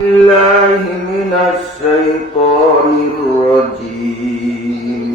الله من الشيطان الرجيم.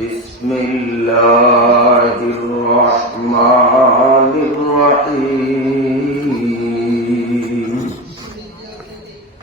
بسم الله الرحمن الرحيم.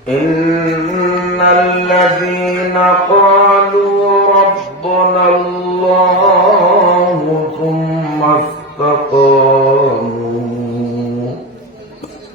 إن الذين قالوا ربنا الله ثم استقاموا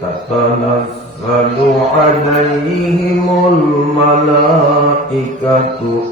تتنزل عليهم الملائكة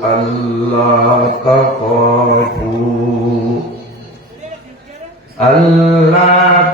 ألا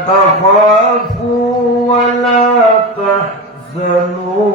تخافوا ولا تحزنوا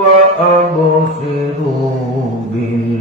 وأبشروا بالجنة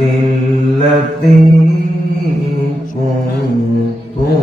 التي كنتم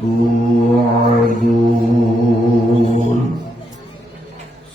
توعدون.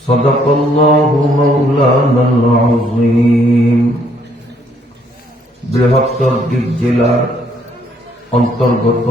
صدق الله مولانا العظيم. বৃহত্তর দ্বীপ জেলার অন্তর্গত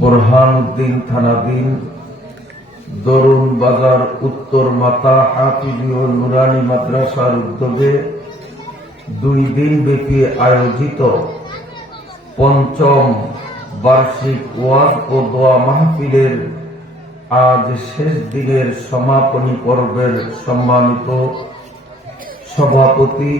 বোরহানউদ্দিন থানাধীন দরুন বাজার উত্তর মাতা হাফিজীয় নুরানি মাদ্রাসার উদ্যোগে 2 দিন ব্যাপী আয়োজিত পঞ্চম বার্ষিক ওয়াজ ও দোয়া মাহফিলের আজ শেষ দিনের সমাপনী পর্বের সম্মানিত সভাপতি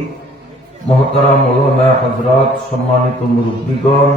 মহতারাম উলামা হযরত, সম্মানিত মুরব্বীগণ,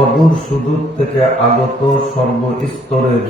অদূর সুদূর থেকে আগত সর্বস্তরের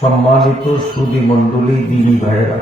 সম্মানিত সুধী মণ্ডলী, দিনী ভাইয়েরা,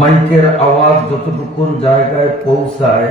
মাইকের আওয়াজ যতটুকুন জায়গায় পৌঁছায়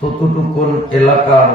ততটুকুন এলাকার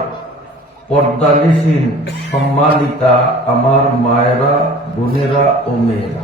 পর্দানিসীন সম্মানিতা আমার মায়েরা, বোনেরা ও মেয়েরা,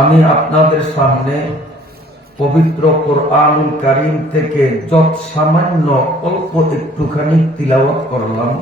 আমি আপনাদের সামনে পবিত্র কোরআনুল কারীম থেকে যত সামান্য অল্প একটুখানি তিলাওয়াত করলাম।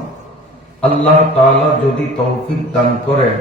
আল্লাহ তাআলা যদি তৌফিক দান করেন,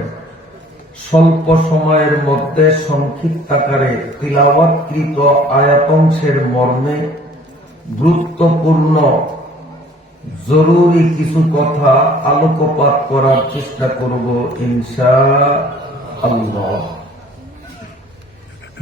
স্বল্প সময়ের মধ্যে সংক্ষিপ্ত আকারে তিলাওয়াতকৃত আয়াতাংশের মর্মে গুরুত্বপূর্ণ জরুরি কিছু কথা আলোকপাত করার চেষ্টা করব ইনশাআল্লাহ।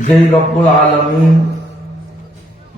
যেই রব্বুল আলামিন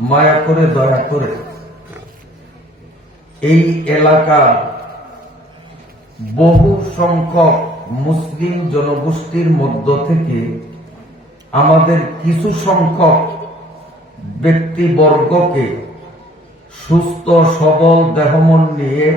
মায়া করে দয়া করে এই এলাকার বহু সংখ্যক মুসলিম জনগোষ্ঠীর মধ্য থেকে আমাদের কিছু সংখ্যক ব্যক্তিবর্গকে সুস্থ সবল দেহমন নিয়ে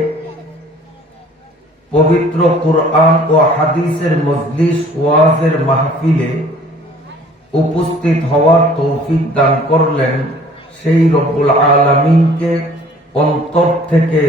পবিত্র কুরআন ও হাদিসের মজলিস ওয়াজের মাহফিলে উপস্থিত হওয়ার তৌফিক দান করলেন, সেই রব্বুল আলামিনকে অন্তর থেকে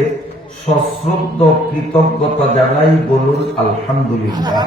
সশ্রদ্ধ কৃতজ্ঞতা জানাই, বলুন আলহামদুলিল্লাহ।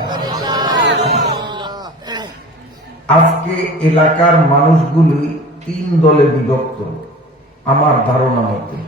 আজকে এলাকার মানুষগুলি 3 দলে বিভক্ত আমার ধারণা মতে।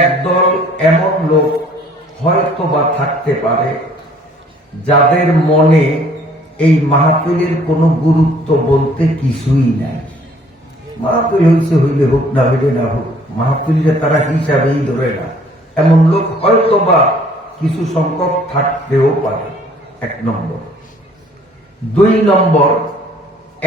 একদল এমন লোক হয়তো বা থাকতে পারে যাদের মনে এই মাহফিলের কোনো গুরুত্ব বলতে কিছুই নাই। মাহফিল হইছে হইলে হোক, না হইলে না হোক, মাহফিলটা তারা হিসাবেই ধরে না, এমন লোক হয়তো বা কিছু সংখ্যক থাকতেও পারে। 1 নম্বর। 2 নম্বর,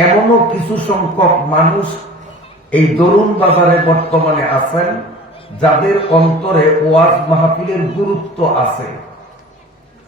এমনও কিছু সংখ্যক মানুষ এই দরুন বাজারে বর্তমানে আছেন যাদের অন্তরে ওয়াজ মাহফিলের গুরুত্ব আছে,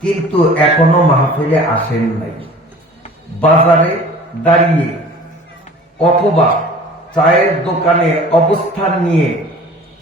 কিন্তু এখনো মাহফিলে আসেন নাই। বাজারে দাঁড়িয়ে অথবা চায়ের দোকানে অবস্থান নিয়ে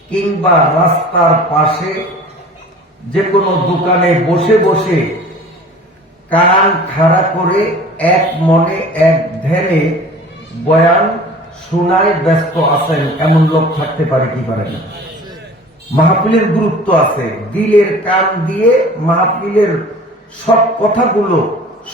কিংবা রাস্তার পাশে যে কোনো দোকানে বসে বসে কান খাড়া করে এক মনে এক ধ্যানে বয়ান শোনায় ব্যস্ত আছেন, এমন লোক থাকতে পারে কি পারে না? মাহফিলের গুরুত্ব আছে, দিলের কান দিয়ে মাহফিলের সব কথাগুলো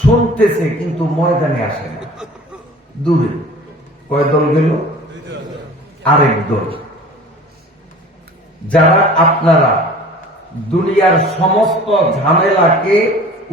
শুনতেছে, কিন্তু ময়দানে আসে না, দূরে। কয় দল গেল? আরেক দল, যারা আপনারা দুনিয়ার সমস্ত ঝামেলাকে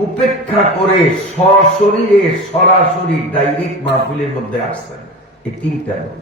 উপেক্ষা করে সশরীরে সরাসরি ডাইরেক্ট মাহফিলের মধ্যে আসছেন। এই 3টা দল।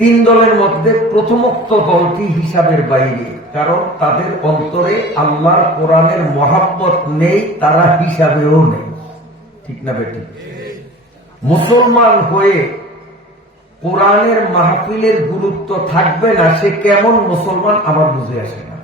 তিন দলের মধ্যে প্রথমোক্ত দলটি হিসাবের বাইরে, কারণ তাদের অন্তরে আল্লাহর কোরআনের মহাব্বত নেই, তারা হিসাবেও নেই। ঠিক না বেটি? মুসলমান হয়ে কোরআনের মাহফিলের গুরুত্ব থাকবে না, সে কেমন মুসলমান আমার বুঝে আসে না।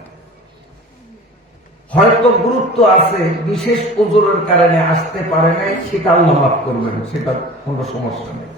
হয়তো গুরুত্ব আছে, বিশেষ উজুরের কারণে আসতে পারে নাই, সেটা আল্লাহ মাফ করবেন, সেটা কোনো সমস্যা নেই।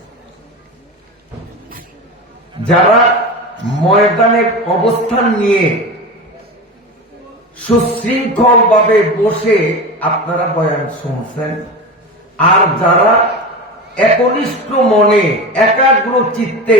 যারা ময়দানে অবস্থান নিয়ে সুশৃঙ্খল ভাবে বসে আপনারা বয়ান শুনছেন, আর যারা একনিষ্ঠ মনে একাগ্র চিত্তে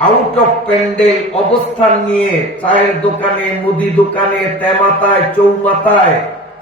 আউট অফ প্যান্ডেল অবস্থান নিয়ে চায়ের দোকানে, মুদি দোকানে, তেমাতায়, চৌমাতায়,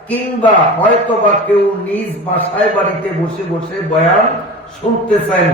কিংবা হয়তোবা কেউ নিজ বাসায় বাড়িতে বসে বসে বয়ান শুনতেছেন,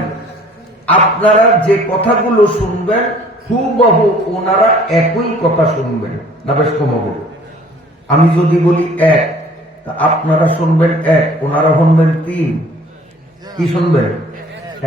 আপনারা যে কথাগুলো শুনবেন হুবহু ওনারা একই কথা শুনবেন না, বেশ কম হবে। আমি যদি বলি এক, আপনারা শুনবেন এক, ওনারা শুনবেন তিন। কি শুনবেন?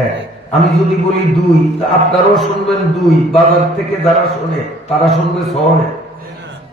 এক। আমি যদি বলি দুই, আপনারাও শুনবেন দুই। বাজার থেকে যারা শোনে তারা শুনবে শহরে।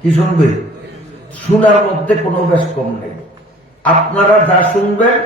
কি শুনবে? শোনার মধ্যে কোনো বেশ কম নেই। আপনারা যা শুনবেন,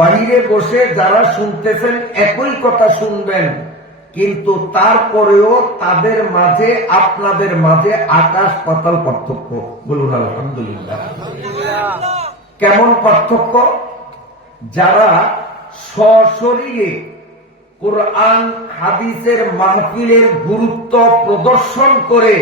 বাইরে বসে যারা শুনতেছেন একই কথা শুনবেন, কিন্তু তারপরেও তাদের মাঝে আপনাদের মাঝে আকাশ পাতাল পার্থক্য। বলুন আলহামদুলিল্লাহ। কেমন পার্থক্য? যারা সশরীরে কোরআন হাদিসের মাহফিলের গুরুত্ব প্রদর্শন করে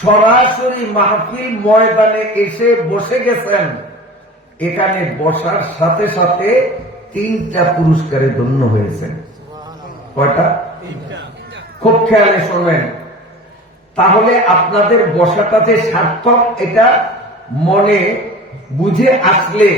সরাসরি মাহফিল ময়দানে এসে বসে গেছেন, এখানে বসার সাথে সাথে 3টা পুরস্কারে ধন্য হয়েছেন। কয়টা? খুব খেয়ালে শোনেন। তাহলে আপনাদের বসাটা যে সার্থক, এটা মনে বুঝে আসলে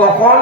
তখন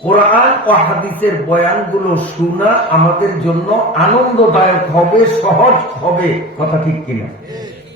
কোরআন ও হাদিসের বয়ানগুলো শোনা আমাদের জন্য আনন্দদায়ক হবে, সহজ হবে। কথা ঠিক কিনা?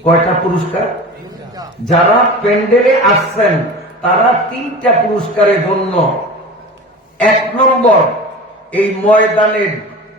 কয়টা পুরস্কার? যারা প্যান্ডেলে আসছেন তারা 3টা পুরস্কারে ধন্য। 1 নম্বর, এই ময়দানে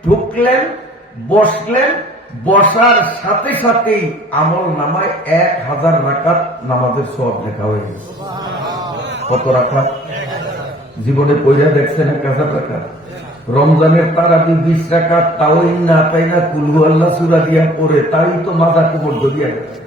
ঢুকলেন, বসলেন, বসার সাথে সাথেই আমল নামায় 1000 রাকাত নামাজের সওয়াব লেখা হয়ে গেছে। কত রাকাত? জীবনে পয়সা দেখছেন 1000 রাকাত। রমজানের তারাবি 20 রাকাত, তাও না তাই না কুলহু আল্লাহ সূরা দিয়া পড়ে, তাই তো মাথা কোমর ধরিয়া গেছে।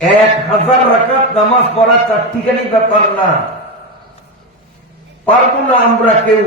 1000 রাকাত নামাজ পড়া চারটিখানি ব্যাপার না। পারবো না আমরা কেউ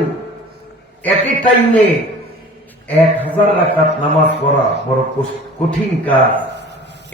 একই টাইমে 1000 রাকাত নামাজ পড়া, বড় কঠিন কাজ।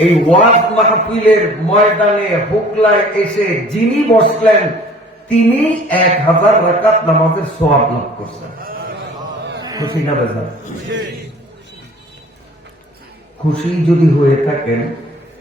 এই ওয়াজ মাহফিলের ময়দানে হুকলায় এসে যিনি বসলেন, তিনি 1000 রাকাত নামাজের সওয়াব লাভ করছেন। খুশি না বেজার? খুশি যদি হয়ে থাকেন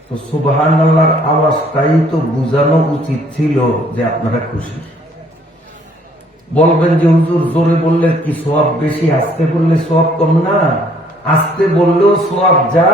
তো সুবহানাল্লাহর আওয়াজটাই তো বুঝানো উচিত ছিল যে আপনারা খুশি। বলবেন যে হুজুর জোরে বললে কি সওয়াব বেশি, আস্তে বললে সওয়াব কম? না, আস্তে বললেও সওয়াব যা,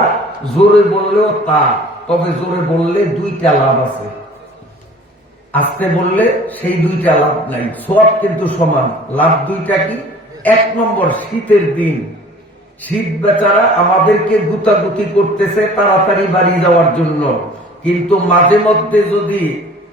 জোরে বললেও তা। তবে জোরে বললে 2টা লাভ আছে, আস্তে বললে সেই 2টা লাভ নাই। সওয়াব কিন্তু সমান। লাভ 2টা কি? 1 নম্বর, শীতের দিন, শীত বেচারা আমাদেরকে গুতাগুতি করতেছে তাড়াতাড়ি বাড়ি যাওয়ার জন্য, কিন্তু মাঝে মধ্যে যদি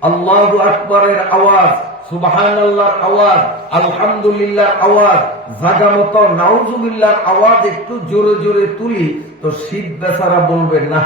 আল্লাহু আকবারের আওয়াজ, সুবহানাল্লাহর আওয়াজ, আলহামদুলিল্লাহর আওয়াজ, জাগা মতো নাউজুবিল্লাহর আওয়াজ একটু জোরে জোরে তুলি, তো শীত বেচারা বলবে না,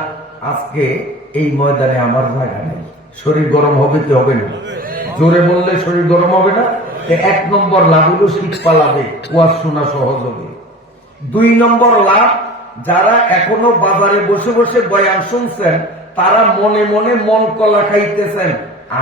আজকে এই ময়দানে আমার জায়গা নেই। শরীর গরম হবে কি হবে না? জোরে বললে শরীর গরম হবে না? 1 নম্বর লাভ হলো শীত পালাবে, ওয়াজ শোনা সহজ হবে। 2 নম্বর লাভ, যারা এখনো বাজারে বসে বসে বয়ান শুনছেন, তারা মনে মনে মন কলা খাইতেছেন,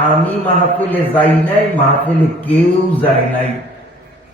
আমি মাহফিলে যাই নাই, মাহফিলে কেউ যায় নাই,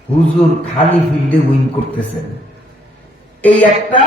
হুজুর খালি ফিল্ডে উইন করতেছেন। এই একটা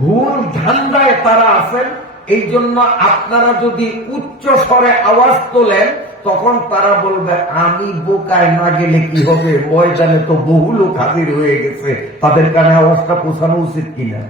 ভুল ধান্দায় তারা আছেন। এই জন্য আপনারা যদি উচ্চ স্বরে আওয়াজ তোলেন, তখন তারা বলবে আমি বোকায় না গেলে কি হবে, ময়দানে তো বহু লোক হাজির হয়ে গেছে, তাদের কানে আওয়াজটা পৌঁছানো উচিত কিনা?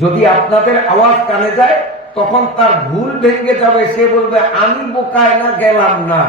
যদি আপনাদের আওয়াজ কানে যায়, তখন তার ভুল ভেঙে যাবে, সে বলবে আমি বোকায় না গেলাম না।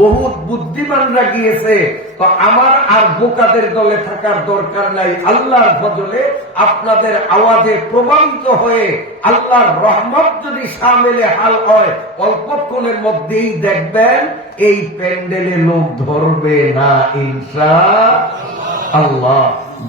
বহুত বুদ্ধিমানরা গিয়েছে, তো আমার আর বোকাদের দলে থাকার দরকার নাই। আল্লাহর ফজলে আপনাদের আওয়াজে প্রভাবিত হয়ে আল্লাহর রহমত যদি শামিলে হাল হয়, অল্পক্ষণের মধ্যেই দেখবেন এই প্যান্ডেলে লোক ধরবে না ইনশাআল্লাহ।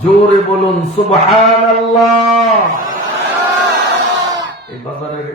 জোরে বলুন সুবহানাল্লাহ। এই বাজারের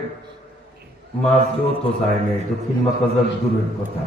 মাছও তো যায় না, দক্ষিণ মাতাজার দূরের কথা।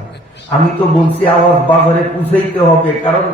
আমি তো বলছি আওয়াজ বাজারে পৌঁছাইতে হবে, কারণ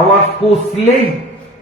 আওয়াজ পৌঁছলেই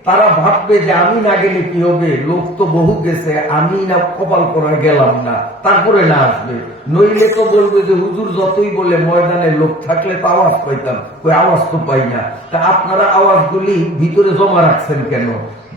তারা ভাববে যে আমি না গেলে কি হবে, লোক তো বহু গেছে, আমি না কপাল করে গেলাম না, তারপরে না আসবে। নইলে তো বলবে যে হুজুর যতই বলে ময়দানে লোক থাকলে তো আওয়াজ পাইতাম, ওই আওয়াজ তো পাই না। তা আপনারা আওয়াজগুলি ভিতরে জমা রাখছেন কেন?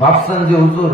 ভাবছেন যে হুজুর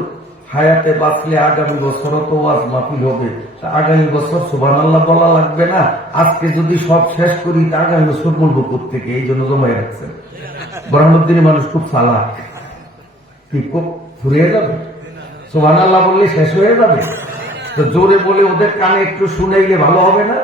হায়াতে বাঁচলে আগামী বছরও তো ওয়াজ মাহফিল হবে, তা আগামী বছর সুবহানাল্লাহ বলা লাগবে না, আজকে যদি সব শেষ করি তা আগামী বছর বলবো কোত্থেকে, এই জন্য জমাই রাখছেন। বরহানুদ্দিনের মানুষ খুব চালাক, কি খুব ফুরিয়ে যাবে, সুবহানাল্লাহ বললে শেষ হয়ে যাবে। তো জোরে বলে ওদের কানে একটু শুনাইলে ভালো হবে না?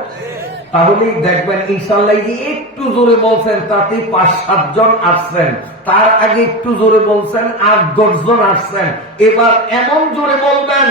তাহলেই দেখবেন ইনশাআল্লাহ যে একটু জোরে বলছেন তাতেই 5-7 জন আসছেন, তার আগে একটু জোরে বলছেন 8-10 জন আসছেন। এবার এমন জোরে বলবেন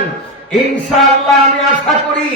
ইনশাআল্লাহ, আমি আশা করি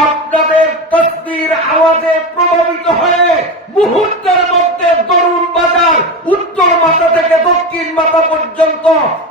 আপনাদের তাসবির আওয়াজে প্রভাবিত হয়ে মুহূর্তের মধ্যে তরুণ বাজার উত্তর মাথা থেকে দক্ষিণ মাথা পর্যন্ত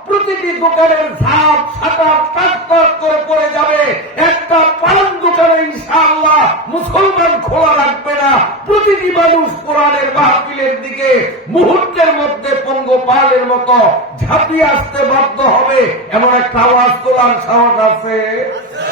প্রতিটি দোকানের ঝাপ ছাটা টাক করে পড়ে যাবে। একটা পান দোকানে ইনশাআল্লাহ মুসলমান খোলা রাখবে না, প্রতিটি মানুষ কোরআনের মাহফিলের দিকে মুহূর্তের মধ্যে পঙ্গপালের মতো ঝাঁপিয়ে আসতে বাধ্য হবে। এমন একটা আওয়াজ তোলার সাহস আছে,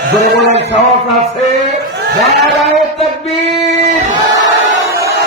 জোরে বলার সাহস আছে। নারায়ে তাকবীর,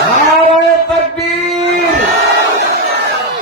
নারায়ে তাকবীর।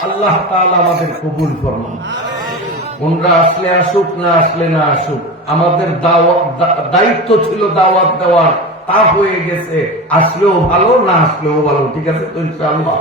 আল্লাহ তাআলা আমাদের কবুল করুন। ওনরা আসলে আসুক, না আসলে না আসুক, আমাদের দায়িত্ব ছিল দাওয়াত দেওয়ার, তা হয়ে গেছে। আসলেও ভালো, না আসলেও ভালো, ঠিক আছে তো ইনশাআল্লাহ।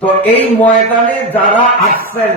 তো এই ময়দানে যারা আসছেন,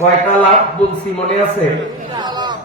কয়টা লাভ বলছি মনে আছে?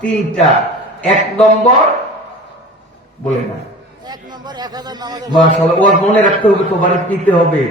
3টা। 1 নম্বর বলে না, মাশাআল্লাহ, ওর মনে রাখতে হবে, তো বাড়ি নিতে হবে।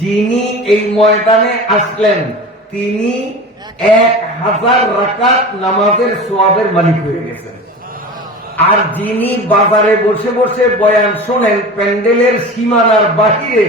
যিনি এই ময়দানে আসলেন তিনি 1000 রাকাত নামাজের সওয়াবের মালিক হয়ে গেছেন। আর যিনি বাজারে বসে বসে বয়ান শোনেন, প্যান্ডেলের সীমানার বাহিরে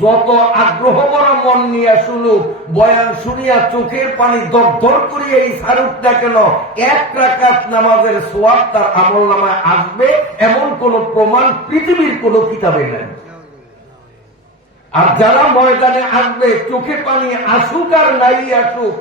যত আগ্রহ করা মন নিয়ে শুনুক, বয়ান শুনিয়া চোখের পানি দরদর করিয়া এই সারুকটা কেন 1 রাকাত নামাজের সওয়াব তার আমলনামায় আসবে, এমন কোন প্রমাণ পৃথিবীর কোন কিতাবে নেই। আর যারা ময়দানে আসবে, চোখে পানি আসুক আর নাই আসুক,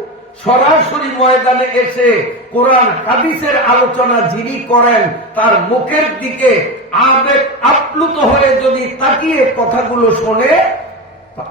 সরাসরি ময়দানে এসে কোরআন হাদিসের আলোচনা যিনি করেন, তার মুখের দিকে আবেগ আপ্লুত হয়ে যদি তাকিয়ে কথাগুলো শোনে,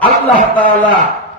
আল্লাহ তাআলা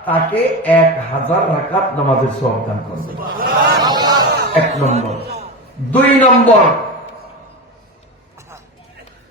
তাকে 1000 রাকাত নামাজের সওয়াব দান করবেন। 1 নম্বর। 2 নম্বর,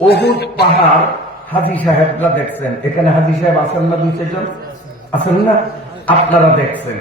উহুদ পাহাড় হাজী সাহেবরা দেখছেন, এখানে হাজী সাহেব আছেন না, 2-4 জন আছেন না, আপনারা দেখছেন।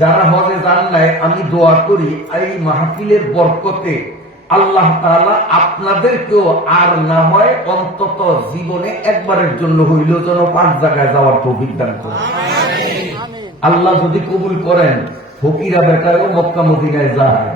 যারা হজে যান নাই, আমি দোয়া করি এই মাহফিলের বরকতে আল্লাহ তাআলা আপনাদেরকেও আর না হয় অন্তত জীবনে একবারের জন্য হইল যেন 5 জায়গায় যাওয়ার তৌফিক দান করেন। আল্লাহ যদি কবুল করেন, ফকিরা বেটাও মক্কা মদিনায় যায়।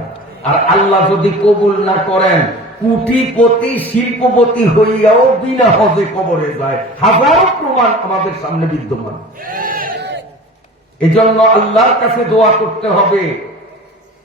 আর আল্লাহ যদি কবুল না করেন, কোটিপতি শিল্পপতি হইয়াও বিনা হজে কবরে যায়। হাজারো প্রমাণ আমাদের সামনে বিদ্যমান। এজন্য আল্লাহর কাছে দোয়া করতে হবে।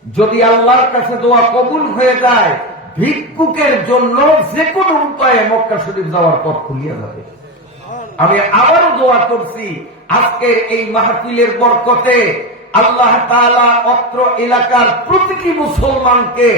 যদি আল্লাহর কাছে দোয়া কবুল হয়ে যায়, ভিক্ষুকের জন্য যে কোনো উপায়ে মক্কা শরীফ যাওয়ার পথ খুলিয়া যাবে। আমি আবারও দোয়া করছি, আজকের এই মাহফিলের বরকতে আল্লাহ তাআলা অত্র এলাকার প্রতিটি মুসলমানকে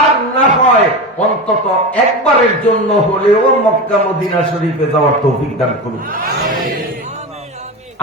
আর না হয় অন্তত একবারের জন্য হলেও মক্কা মদিনা শরীফে যাওয়ার তৌফিক দান করুন।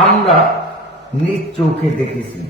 আমরা নিজ চোখে দেখেছি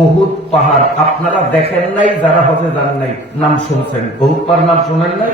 উহুদ পাহাড়, আপনারা দেখেন নাই, যারা হজে যান নাই নাম শুনছেন। উহুদ পাহাড় নাম শোনেন নাই?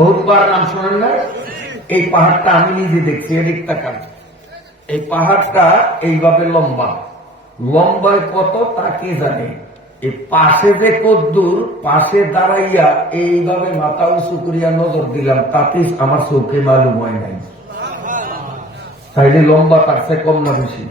উহুদ পাহাড় নাম শোনেন নাই? এই পাহাড়টা আমি নিজে দেখছি। এদিক তাকান, এই পাহাড়টা এইভাবে লম্বা, লম্বায় কত তা কে জানে। এই পাশে যে কদ্দুর, পাশে দাঁড়াইয়া এইভাবে মাথা উঁচু করিয়া নজর দিলাম, তাতে আমার চোখে মালুম হয় নাই। তাইলে লম্বা তার চেয়ে কম না বেশি?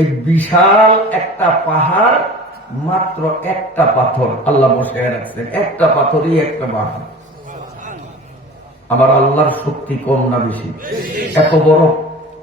এই বিশাল একটা পাহাড়, মাত্র একটা পাথর আল্লাহ বসায় রাখছেন, একটা পাথরই একটা পাহাড়। আবার আল্লাহর শক্তি কম না বেশি? এত বড়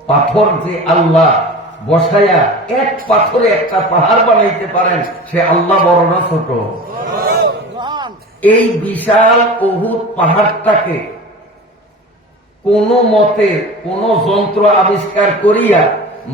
পাথর যে আল্লাহ বসায়া এক পাথরে একটা পাহাড় বানাইতে পারেন, সে আল্লাহ বড় না ছোট? এই বিশাল উহুদ পাহাড়টাকে কোন মতে কোন যন্ত্র আবিষ্কার করিয়া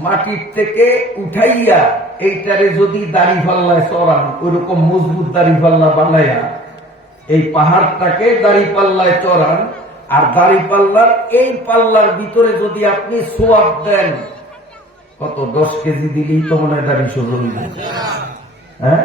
মাটির থেকে উঠাইয়া এইটারে যদি দাড়ি পাল্লায় চড়ান, ওইরকম মজবুত দাড়ি পাল্লা বানাইয়া এই পাহাড়টাকে দাড়ি পাল্লায় চড়ান, আর দাড়ি পাল্লার এই পাল্লার ভিতরে যদি আপনি সোয়াব দেন, কত 10 কেজি দিলেই তো মনে হয় দাড়ি শুরু হইল। হ্যাঁ,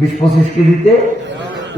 20-25 কেজিতে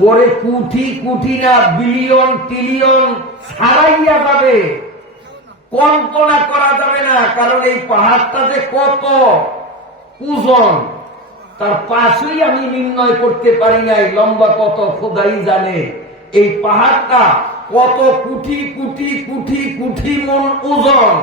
ওরে কুঠি কুঠি না বিলিয়ন ট্রিলিয়ন ছাড়াইয়া যাবে, কল্পনা করা যাবে না। কারণ এই পাহাড়টা যে কত ওজন তার পাশেই আমি নির্ণয় করতে পারি নাই, লম্বা কত খোদাই জানে। এই পাহাড়টা কত কোটি কোটি কোটি কোটি মন ওজন।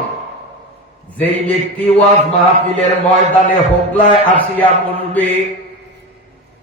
যেই ব্যক্তি ওয়াজ মাহফিলের ময়দানে হোগলায় আসিয়া বলবে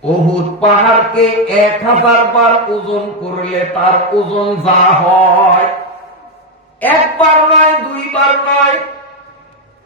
উহুদ পাহাড়কে 1000 বার ওজন করলে তার ওজন যা হয়, একবার নয়, 2 বার নয়,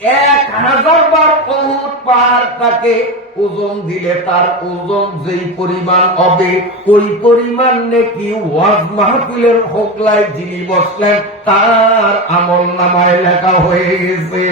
1000 বার উহুদ পাহাড়টাকে ওজন দিলে তার ওজন যেই পরিমাণ হবে, ওই পরিমাণ নাকি ওয়াজ মাহফিলের হোগলায় যিনি বসলেন তার আমল নামায় লেখা হয়েছে।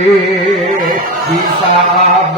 হিসাব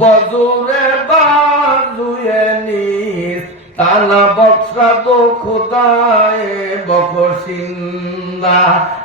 বজুরে বাজুয়ে নিস তানা বক্সা দো খোদায় বকশিন্দা।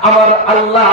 আমার আল্লাহ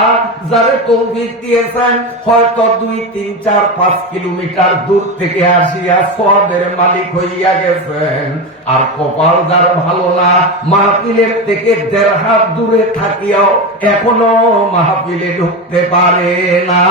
যারে তৌফিক দিয়েছেন, হয়তো 2, 3, 4, 5 কিলোমিটার দূর থেকে আসিয়া সওয়াবের মালিক হইয়া গেছেন। আর কপাল যার ভালো না, মাহফিলের থেকে 1.5 হাত দূরে থাকিয়াও এখনো মাহফিলে ঢুকতে পারে না।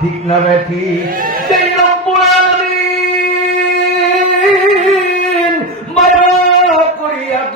ঠিক না বেঠি?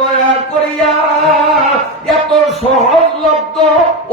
দয়া করিয়া এত সহজলব্ধ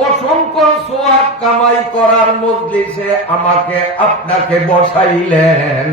অসংখ্য সোয়াব কামাই করার মজলিসে আমাকে আপনাকে বসাইলেন।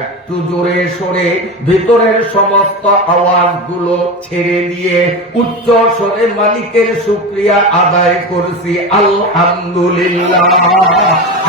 একটু জোরে সরে ভিতরের সমস্ত আওয়াজগুলো ছেড়ে দিয়ে উচ্চ স্বরে মালিকের শুকরিয়া আদায় করছি, আলহামদুলিল্লাহ।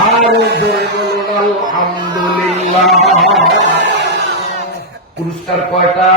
আর জোরে বলুন আলহামদুলিল্লাহ। পুরস্কার কয়টা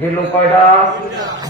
গেল? কয়টা?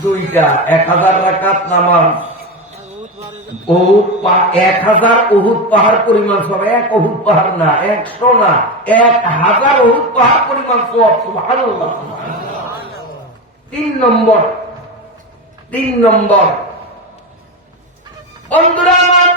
2টা। 1000 রাকাত নামাজ, 1000 উহুদ পাহাড় পরিমাণ সব। 1 উহুদ পাহাড় না, 100 না, 1000 উহুদ পাহাড় পরিমাণ সব। সুবহানাল্লাহ। 3 নম্বর বন্ধুরা আমার,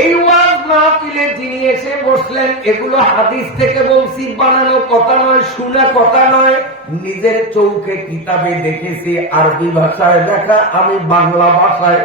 এই ওয়াজ মাহফিলে যিনি এসে বসলেন, এগুলো হাদিস থেকে বলছি, বানানো কথা নয়, শোনা কথা নয়, নিজের চোখে কিতাবে দেখেছি, আরবি ভাষায় দেখা, আমি বাংলা ভাষায়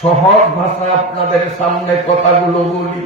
সহজ ভাষায় আপনাদের সামনে কথাগুলো বলি।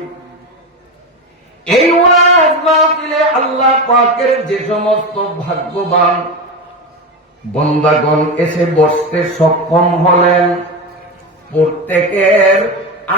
এই ওয়াজ মাহফিলে আল্লাহ পাকের যে সমস্ত ভাগ্যবান বান্দাগণ এসে বসতে সক্ষম হলেন, প্রত্যেকের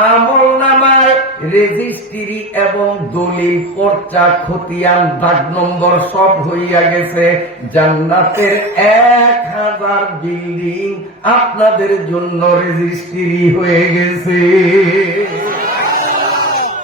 আমল নামায় রেজিস্ট্রি এবং দলিল, পর্চা, খতিয়ান, দাগ নম্বর সব হইয়া গেছে। জান্নাতের 1000 বিল্ডিং আপনাদের জন্য রেজিস্ট্রি হয়ে গেছে।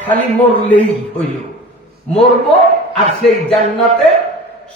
খালি মরলেই হইল, মরবো আর সেই জান্নাতে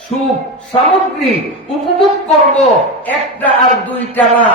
সুখ সামগ্রী উপভোগ করব। 1টা আর 2টা না,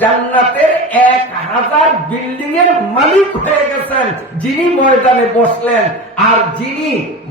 জান্নাতের 1000 বিল্ডিং এর মালিক হয়ে গেছেন যিনি ময়দানে বসলেন। আর যিনি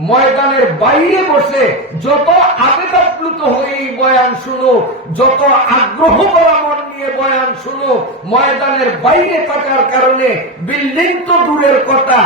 ময়দানের বাইরে বসে যত আবেগ আপ্লুত হয়ে বয়ান শুনুক, যত আগ্রহ করা মন নিয়ে বয়ান শুনুক, ময়দানের বাইরে থাকার কারণে বিল্ডিং তো দূরের কথা,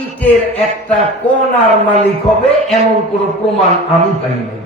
ইটের একটা কোণার মালিক হবে এমন কোন প্রমাণ আমি পাই নাই।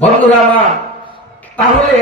বন্ধুরা আমার, তাহলে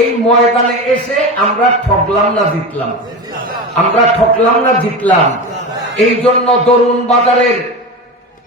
এই ময়দানে এসে আমরা ঠকলাম না জিতলাম? আমরা ঠকলাম না জিতলাম? এই জন্য তরুণ বাজারের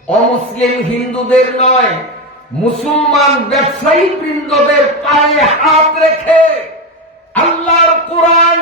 অমুসলিম হিন্দুদের নয়, মুসলমান ব্যবসায়ী বৃন্দদের পায়ে হাত রেখে আল্লাহর কোরআন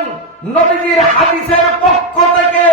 নবীজির হাদিসের পক্ষ থেকে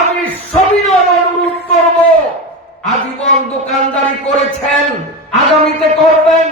আমি সবিনয় অনুরোধ করব, আজীবন দোকানদারি করেছেন, আগামীতে করবেন,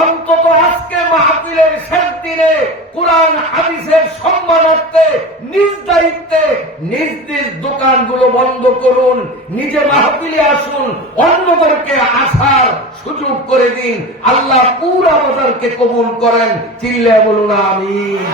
অন্তত আজকে মাহফিলের শেষ দিনে কোরআন হাদিসের সম্মানার্থে নিজ দায়িত্বে নিজ নিজ দোকানগুলো বন্ধ করুন, নিজে মাহফিলে আসুন, অন্যদেরকে আসার সুযোগ করে দিন। আল্লাহ পুরা বাজারকে কবুল করেন, চিল্লায় বলুন আমিন।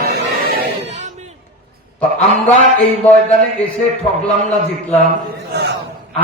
তো আমরা এই ময়দানে এসে ঠকলাম না জিতলাম?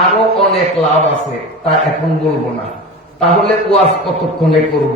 আরো অনেক লাভ আছে, তা এখন বলবো না। তাহলে ওয়াজ কতক্ষণে করব?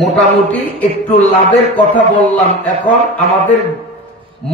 মোটামুটি একটু লাভের কথা বললাম। এখন আমাদের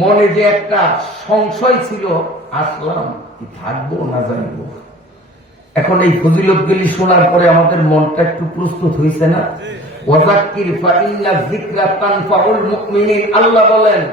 মনে যে একটা সংশয় ছিল, আসলাম কি থাকবো না জানবো, এখন এই ফজিলতগুলি শোনার পরে আমাদের মনটা একটু প্রস্তুত হয়েছে না? ওয়াযাক্কির ফাইন্না যিকরা তানফাউল মুমিনিন। আল্লাহ বলেন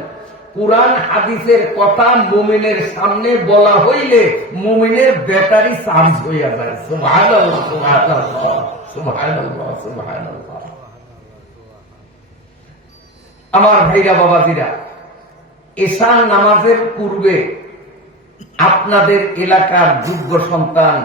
কুরআন হাদিসের কথা মুমিনের সামনে বলা হইলে মুমিনের ব্যাটারি চার্জ হইয়া যায়। সুবহানাল্লাহ, সুবহানাল্লাহ, সুবহানাল্লাহ, সুবহানাল্লাহ। আমার ভাইরা বাবাজিরা, এশার নামাজের পূর্বে আপনাদের এলাকার যোগ্য সন্তান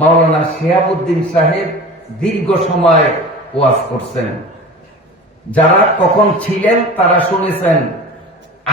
মাওলানা শিহাবুদ্দিন সাহেব দীর্ঘ সময় ওয়াজ করছেন। যারা কখন ছিলেন তারা শুনেছেন।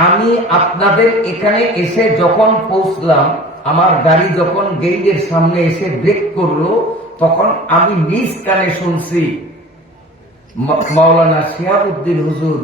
আমি আপনাদের এখানে এসে যখন পৌঁছলাম, আমার গাড়ি যখন গেটের সামনে এসে ব্রেক করলো, তখন আমি নিজ কানে শুনছি মাওলানা শিহাবুদ্দিন হুজুর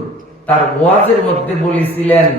তার ওয়াজের মধ্যে বলেছিলেন,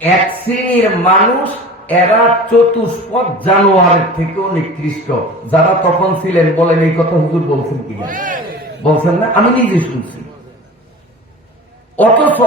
এক শ্রেণীর মানুষ এরা চতুষ্পদ জানোয়ারের থেকেও নিকৃষ্ট। যারা তখন ছিলেন বলেন এই কথা হুজুর বলছেন কিনা? বলছেন না? আমি নিজে শুনছি। অথচ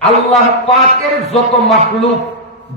আল্লাহ পাকের যত মাখলুক,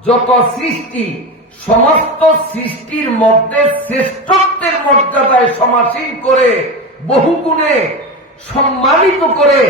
যত সৃষ্টি, সমস্ত সৃষ্টির মধ্যে শ্রেষ্ঠত্বের মর্যাদায় সমাসীন করে, বহুগুণে সম্মানিত করে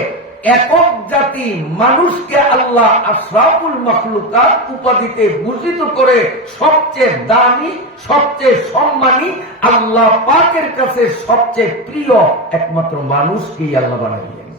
একক জাতি মানুষকে আল্লাহ আশরাফুল মাখলুকাত উপাধিতে ভূষিত করে সবচেয়ে দামি, সবচেয়ে সম্মানী, আল্লাহ পাকের কাছে সবচেয়ে প্রিয় একমাত্র মানুষকেই আল্লাহ বানাইলেন।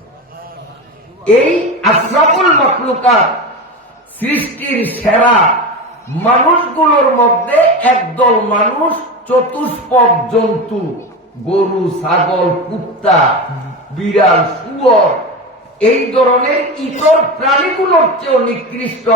এই আশরাফুল মাখলুকাত সৃষ্টির সেরা মানুষগুলোর মধ্যে একদল মানুষ চতুষ্পদ জন্তু, গরু, ছাগল, কুত্তা, বিড়াল, শুয়োর, এই ধরনের ইতর প্রাণীগুলোর চেয়েও নিকৃষ্ট।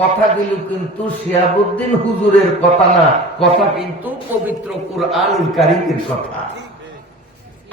কথাগুলো কিন্তু শিহাবুদ্দিন হুজুরের কথা না, কথা কিন্তু পবিত্র কুরআনুল কারীমের কথা।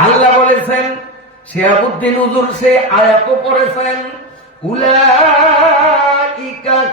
আল্লাহ বলেছেন, শিহাবুদ্দিন হুজুর সে আয়াত পড়েছেন, উলাইকা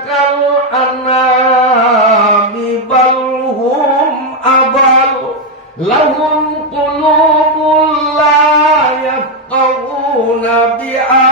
কাল আনামি বাল হুম আবাল লাহুম কুলুবুল লা ইয়াফকাহুনা বিহা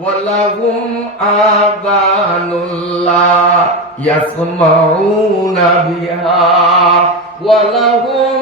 ওয়া লাহুম আযানুল লা ইয়াসমাউনা বিহা ওয়া লাহুম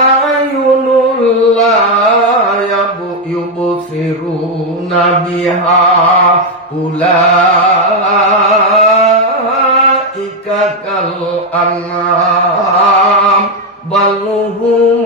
আ'য়ুনুল লা ইউবসিরুনা বিহা উলাইকা কাল আনআম বাল হুম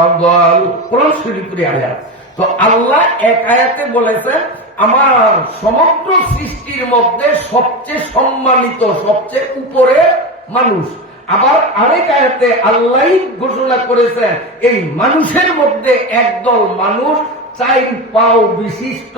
আযাল। কোরআন শরীফের আয়াত। তো আল্লাহ এক আয়াতে বলেছেন আমার সমগ্র সৃষ্টির মধ্যে সবচেয়ে সম্মানিত, সবচেয়ে উপরে মানুষ। আবার আরেক আয়াতে আল্লাহ ঘোষণা করেছেন এই মানুষের মধ্যে একদল মানুষ 4 পাও বিশিষ্ট,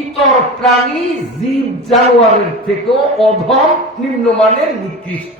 ইতর প্রাণী, জীব জানোয়ারের থেকেও অধম, নিম্নমানের, নিকৃষ্ট।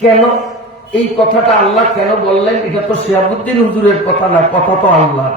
কেন এই কথাটা আল্লাহ কেন বললেন? এটা তো শিহাবুদ্দিন হুজুরের কথা না, কথা তো আল্লাহ,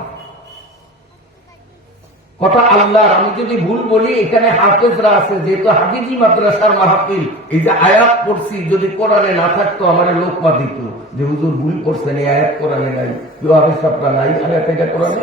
কথা আল্লাহর। আমি যদি ভুল বলি এখানে হাফেজরা আছে, যেহেতু হাফিজি মাদ্রাসার মাহফিল, এই যে আয়াত পড়ছি, যদি কোরআনে না থাকতো আমার লোকমা দিত যে হুজুর ভুল করছেন, এই আয়াত কোরআনে নাই, কেউ হাফেজ সাহেবরা নাই, আয়াত এটা কোরআনে।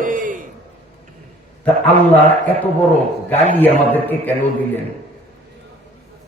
তা আল্লাহ এত বড় গালি আমাদেরকে কেন দিলেন?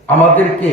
আমাদেরকে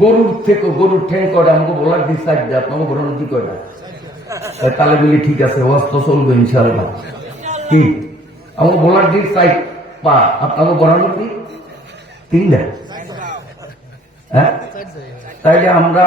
গরুর থেকে, গরুর ঠ্যাং করে আমাকে বলার ডিসাইড দেয়, আপনাকে বলানো কি করে? তাহলে বলি ঠিক আছে, ওয়াজ চলবে ইনশাআল্লাহ। কি আমাকে বলার দিক সাইড পা, আপনাকে বলানো কি 3 হ্যাঁ? তাইলে আমরা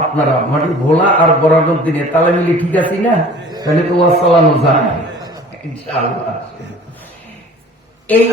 আপনারা মানে ভোলা আর বরানোর দিনে তালে মিলে ঠিক আছি না? তাহলে তো ওয়াজ চালানো যায়। ইনশাআল্লাহ। এই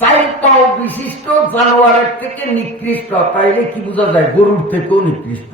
4 পাও বিশিষ্ট জানোয়ারের থেকে নিকৃষ্ট, তাইলে কি বোঝা যায়? গরুর থেকেও নিকৃষ্ট।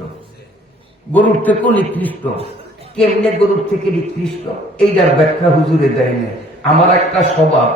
গরুর থেকেও নিকৃষ্ট। কেমনে গরুর থেকে নিকৃষ্ট? এইটার ব্যাখ্যা হুজুরে দেয় না। আমার একটা স্বভাব,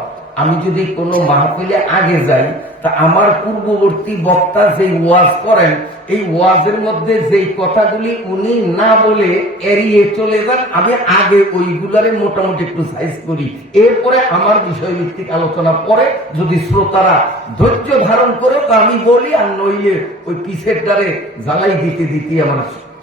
আমি যদি কোনো মাহফিলে আগে যাই, তা আমার পূর্ববর্তী বক্তা যে ওয়াজ করেন, এই ওয়াজের মধ্যে যেই কথাগুলি উনি না বলে এড়িয়ে চলে যান, আমি আগে ওইগুলারে মোটামুটি একটু সাইজ করি। এরপরে আমার বিষয়ভিত্তিক আলোচনা পরে যদি শ্রোতারা ধৈর্য ধারণ করে তা আমি বলি, আর নইলে ওই পিছের দ্বারে জ্বালাই দিতে দিতে আমার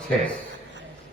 শেষ।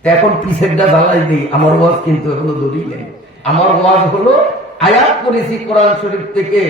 এখন পিছেরটা জ্বালাই দিই, আমার ওয়াজ কিন্তু এখনো দড়ি নেই। আমার ওয়াজ হলো আয়াত পড়েছি কোরআন শরীফ থেকে,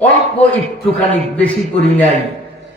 অল্প একটুখানি, বেশি করি নাই।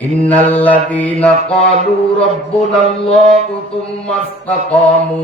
ইন্নাল্লাযীনা ক্বালু রাব্বুনাল্লাহু সুম্মা ইসতাকামু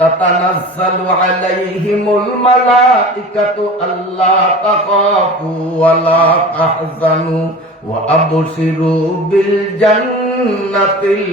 তাতানাজ্জালু আলাইহিমুল মালাঈকাতু আল্লা তাখাফু ওয়া লা তাহজানু ওয়া আবশিরু বিল জান্নাতিল্লাতী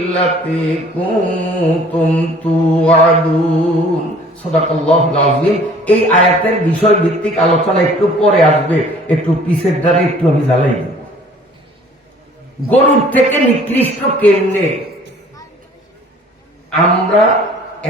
কুনতুম তুআদুন। সাদাকাল্লাহুল আযীম। এই আয়াতের বিষয় ভিত্তিক আলোচনা একটু পরে আসবে, একটু পিছের দ্বারা একটু আমি জ্বালাই দেব। গরুর থেকে নিকৃষ্ট কেমনে? আমরা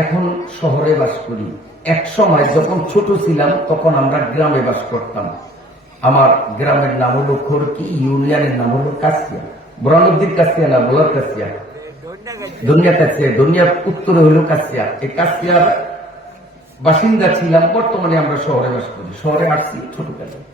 এখন শহরে বাস করি, এক সময় যখন ছোট ছিলাম তখন আমরা গ্রামে বাস করতাম। আমার গ্রামের নাম হলো খড়কি, ইউনিয়নের নাম হলো কাছিয়া। বরানদ্দির কাছিয়া না, বলার কাছিয়া, দুনিয়া কাছিয়া, দুনিয়ার উত্তরে হলো কাছিয়া। এই কাছিয়ার বাসিন্দা ছিলাম। বর্তমানে আমরা শহরে বাস করি, শহরে আসছি ছোটবেলায়।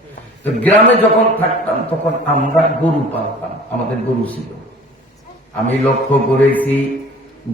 তো গ্রামে যখন থাকতাম তখন আমরা গরু পালতাম, আমাদের গরু ছিল। আমি লক্ষ্য করেছি,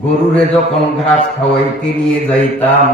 গরুরে যখন ঘাস খাওয়াইতে নিয়ে যাইতাম,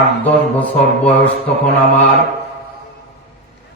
8-10 বছর বয়স তখন আমার,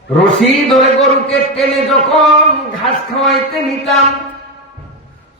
রশি ধরে গরুকে টেনে যখন ঘাস খাওয়াইতে নিতাম,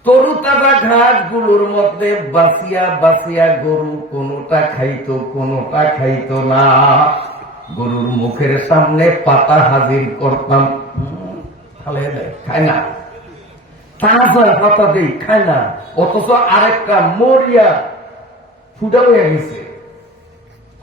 তরু তাজা ঘাস গুলোর মধ্যে বাঁচিয়া বাঁচিয়া গরু কোনোটা খাইতো কোনোটা খাইতো না। গরুর মুখের সামনে পাতা হাজির করতাম, খায় না। তাজা পাতা দেই, খায় না। অথচ আরেকটা মরিয়া ফুটা হয়ে গেছে,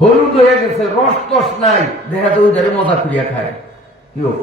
হলুদ হয়ে গেছে, রস টস নাই, দেখা যায় ওই মজা করিয়া খায়।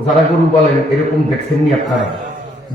যারা গরু বলেন এরকম দেখছেন নি আপনারা?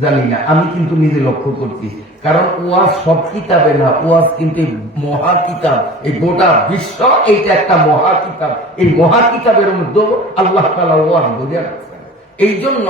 জানি না, আমি কিন্তু নিজে লক্ষ্য করছি। কারণ ওয়াজ সব কিতাবে না, ওয়াজ কিন্তু মহা কিতাব। এই গোটা বিশ্ব এইটা একটা মহা কিতাব। এই মহা কিতাবের মধ্যে আল্লাহ তাআলা ওয়াজ বলে রাখছেন। এই জন্য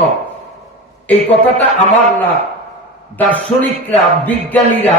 এই কথাটা আমার না, দার্শনিকরা, বিজ্ঞানীরা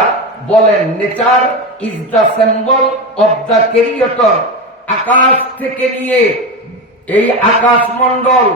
বলেন nature is the symbol of the creator. আকাশ থেকে নিয়ে এই আকাশমণ্ডল,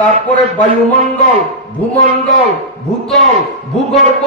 তারপরে বায়ুমণ্ডল, ভূমণ্ডল, ভূতল, ভূগর্ভ,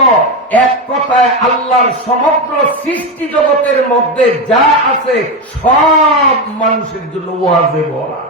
এক কথায় আল্লাহর সমগ্র সৃষ্টি জগতের মধ্যে যা আছে সব মানুষের জন্য ওয়াজে বলা।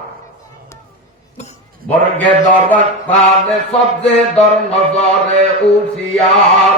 বর্গে দরবারে সবজে দর নজরে হুশিয়ার,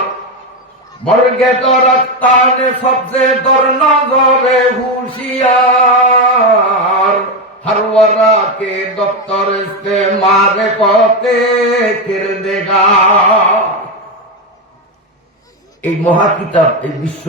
বর্গে দরস্তানে সবজে দর নজরে হুশিয়ার, हर वरा के दफ्तर से मारे पते कर देगा। এই মহা কিতাব, এই বিশ্ব,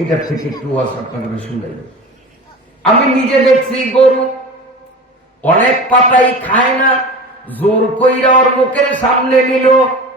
এটা থেকে একটু আপনাদের শুনাই। আমি নিজে দেখছি গরু অনেক পাতাই খায় না, জোর কইরা ওর মুখের সামনে নিল,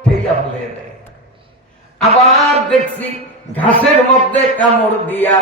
ঠেইয়া ফেলে দেয়। আবার দেখছি ঘাসের মধ্যে কামড় দিয়া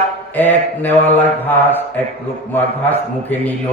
এক নেওয়ালা ঘাস, এক লোকমা ঘাস মুখে নিল,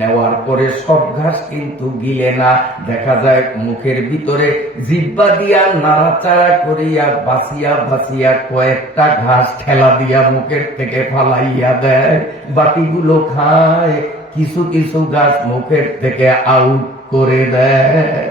নেওয়ার পরে সব ঘাস কিন্তু গিলে না, দেখা যায় মুখের ভিতরে জিহ্বা দিয়া নাড়াচাড়া করিয়া বাঁচিয়া বাঁচিয়া কয়েকটা ঘাস ঠেলা দিয়া মুখের থেকে ফালাইয়া দেয়, বাকিগুলো খায়। কিছু কিছু ঘাস মুখের থেকে আউট করে দেয়,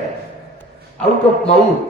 আউট অফ মাউথ,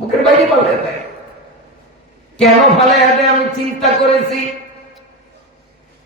মুখের বাইরে পালিয়ে দেয়। কেন ফালাইয়া দেয় আমি চিন্তা করেছি।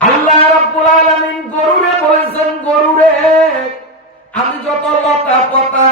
আল্লাহ রাব্বুল আলামিন গরুরে বলেছেন, গরুরে আমি যত লতা পাতা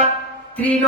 তৃণ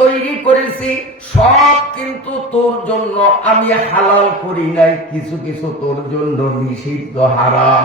তৈরি করেছি সব কিন্তু তোর জন্য আমি হালাল করি নাই, কিছু কিছু তোর জন্য নিষিদ্ধ, হারাম।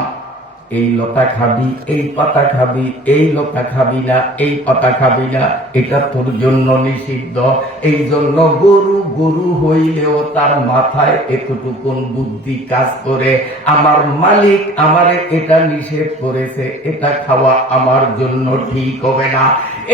এই লতা খাবি, এই পাতা খাবি, এই লতা খাবি না, এই পাতা খাবি না, এটা তোর জন্য নিষিদ্ধ। এই জন্য গরু গরু হইলেও তার মাথায় এতটুকুন বুদ্ধি কাজ করে, আমার মালিক আমারে এটা নিষেধ করেছে, এটা খাওয়া আমার জন্য ঠিক হবে না।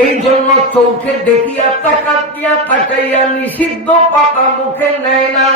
এই জন্য চোখে দেখিয়া তাকাইয়া তাকাইয়া নিষিদ্ধ পাতা মুখে নেয় না।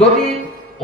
যদি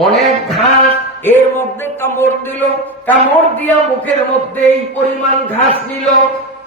অনেক ঘাস এর মধ্যে কামড় দিল, কামড় দিয়া মুখের মধ্যে এই পরিমাণ ঘাস নিল,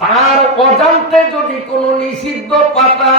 তার অজান্তে যদি কোন নিষিদ্ধ পাতা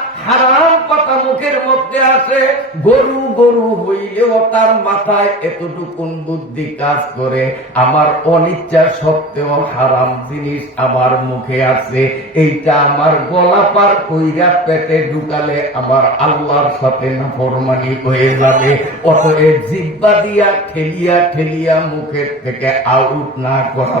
হারাম পাতা মুখের মধ্যে আসে, গরু গরু হইলেও তার মাথায় এতটুকুন বুদ্ধি কাজ করে, আমার অনিচ্ছা সত্ত্বেও হারাম জিনিস আমার মুখে আছে, এইটা আমার গলা পার কইরা পেটে ঢুকালে আমার আল্লাহর সাথে নাফরমানি হয়ে যাবে। অতএব জিহ্বা দিয়া ঠেলিয়া ঠেলিয়া মুখের থেকে আউট না করা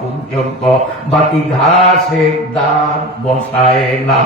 পর্যন্ত বাকি ঘাসে দাঁত বসায় না।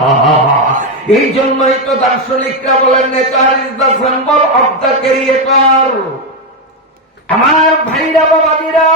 এই জন্যই তো দার্শনিকরা বলেন nature is the symbol of the creator. আমার ভাইরা বাবাদিরা,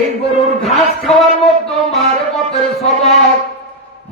এই গরুর ঘাস খাওয়ার মধ্যে মারফতের সবক,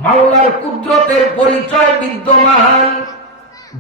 মাওলার কুদরতের পরিচয় বিদ্যমান।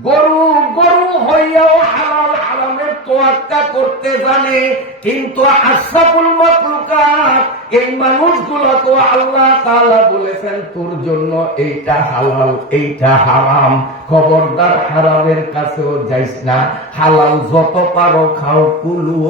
গরু গরু হইয়াও হালাল হারামের তোয়াক্কা করতে জানে, কিন্তু আশরাফুল মাখলুকাত এই মানুষগুলো তো আল্লাহ তাআলা বলেছেন তোর জন্য এইটা হালাল এইটা হারাম, খবরদার হারামের কাছেও যাইস না, হালাল যত পারো খাও, কুলু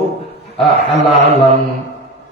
হালালান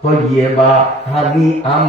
তৈয়বা হাদিআম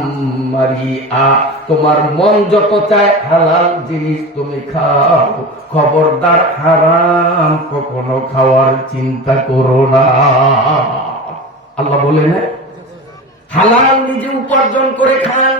মারিআ, তোমার মন যত চায় হালাল জিনিস তুমি খাও, খবরদার হারাম কখনো খাওয়ার চিন্তা করো না। আল্লাহ বলে না হালাল নিজে উপার্জন করে খান।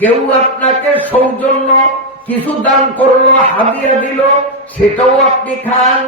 কেউ আপনাকে সৌজন্য কিছু দান করলো, হাদিয়া দিল, সেটাও আপনি খান।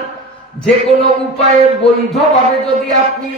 যে কোনো উপায়ে বৈধভাবে যদি আপনি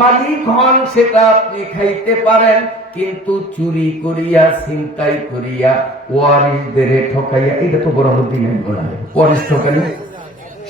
মালিক হন সেটা আপনি খাইতে পারেন, কিন্তু চুরি করিয়া ছিনতাই করিয়া ওয়ারিসদের ঠকাইয়া, এটা তো বড় দিন ওয়ারিস ঠকাইয়া।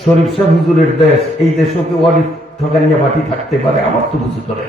শরীফ শাহ হুজুরের দেশ, এই দেশও কি ওয়ারিস ঠকাইয়া বাটি থাকতে পারে? আমার তো বুঝতে পারে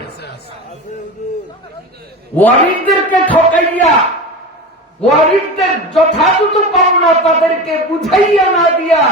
ওয়ারিসদেরকে ঠকাইয়া, ওয়ারিসদের যথাযথ পাওনা তাদেরকে বুঝাইয়া না দিয়া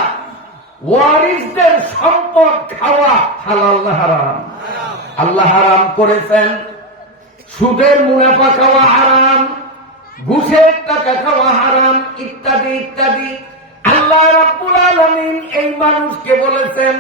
ওয়ারিসদের সম্পদ খাওয়া হালাল না হারাম? আল্লাহ হারাম করেছেন। সুদের মুনাফা খাওয়া হারাম, ঘুষের টাকা খাওয়া হারাম, ইত্যাদি ইত্যাদি। আল্লাহ রাব্বুল আলামিন এই মানুষকে বলেছেন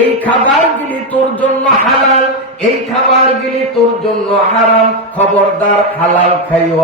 এই খাবারগুলি তোর জন্য হালাল, এই খাবারগুলি তোর জন্য হারাম, খবরদার হালাল খাইও,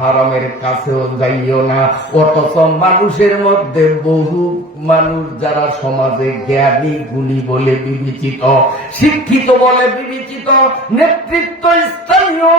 হারামের কাছেও যাইও না। অথচ মানুষের মধ্যে বহু মানুষ যারা সমাজে জ্ঞানী গুণী বলে বিবেচিত, শিক্ষিত বলে বিবেচিত, নেতৃত্ব স্থানীয়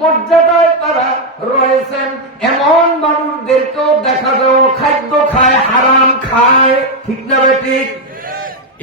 মর্যাদায় তারা রয়েছেন, এমন মানুষদেরকেও দেখা যায় খাদ্য খায়, হারাম খায়। ঠিক না বেঠিক?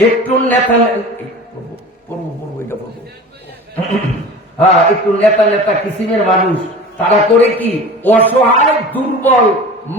একটু নেতা একটু নেতা নেতা কিসিমের মানুষ, তারা করে কি অসহায় দুর্বল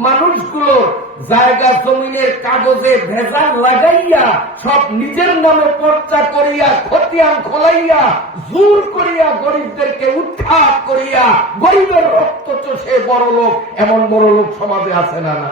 মানুষগুলোর জায়গা জমিনের কাগজে ভেজাল লাগাইয়া সব নিজের নামে পর্চা করিয়া খতিয়ান খোলাইয়া জোর করিয়া গরিবদেরকে উৎখাত করিয়া গরিবের রক্ত চষে বড় লোক, এমন বড় লোক সমাজে আছে না? না।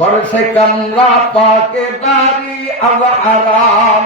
ঘরে সে কামরা পাকে দাড়ি আজ আরাম,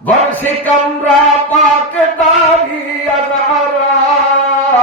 ঘরে সে কামরা পাকে দাড়ি আজ আরাম,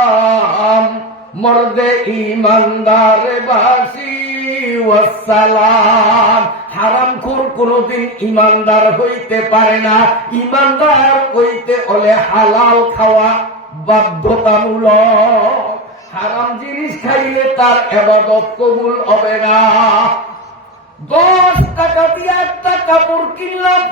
মর্দে ইমানদার বাসি ওয়াসসালাম। হারামখোর কোনদিন ইমানদার হইতে পারে না। ইমানদার হইতে হলে হালাল খাওয়া বাধ্যতামূলক। হারাম জিনিস খাইলে তার ইবাদত কবুল হবে না। 10 টাকা দিয়ে একটা কাপড় কিনলাম,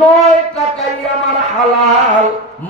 9 টাকাই আমার হালাল,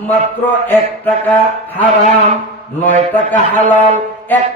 মাত্র 1 টাকা হারাম, 9 টাকা হালাল।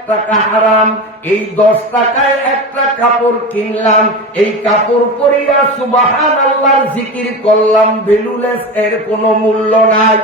টাকা হারাম, এই 10 টাকায় একটা কাপড় কিনলাম, এই কাপড় পরিয়া সুবহানাল্লাহর জিকির করলাম, ভ্যালুলেস, এর কোনো মূল্য নাই।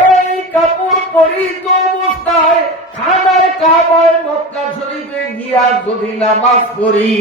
এই কাপড় পরিহিত অবস্থায় খানায় কাবায় মক্কা শরীফে গিয়া যদি নামাজ পড়ি,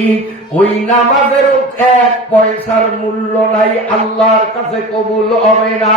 ওই নামাজেরও 1 পয়সার মূল্য নাই, আল্লাহর কাছে কবুল হবে না।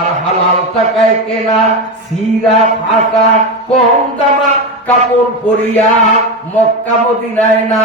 আর হালাল টাকায় কেনা সিরা ফাটা কম দামা কাপড় পরিয়া মক্কা মদিনায় না,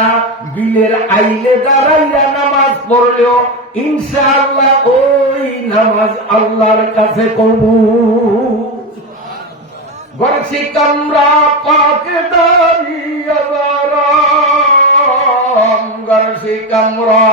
বিলের আইলে দাঁড়াইয়া নামাজ পড়লেও ইনশাআল্লাহ ওই নামাজ আল্লাহর কাছে কবুল। গরসি কামরা পাকদারি আযারাম, গরসি কামরা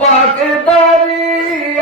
পাকদারি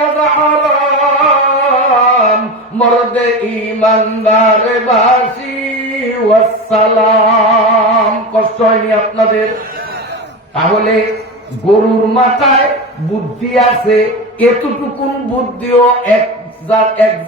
আযারাম, মর্দে ইমানদার বাসি ওয়াসসালাম। কষ্ট হয়নি আপনাদের? তাহলে গরুর মাথায় বুদ্ধি আছে, এতটুকুন বুদ্ধিও এক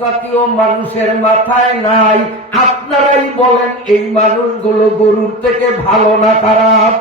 জাতীয় মানুষের মাথায় নাই। আপনারাই বলেন এই মানুষগুলো গরুর থেকে ভালো না খারাপ?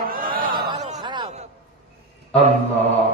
আল্লাহ,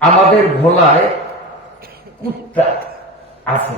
আমাদের ভোলায় কুত্তা আছে,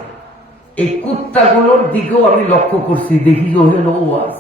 এই কুত্তাগুলোর দিকেও আমি লক্ষ্য করছি, দেখি যে হইল ওয়াজ।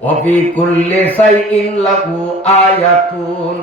ওয়াফি কুল্লি শাইইন লাহু আয়াতুন,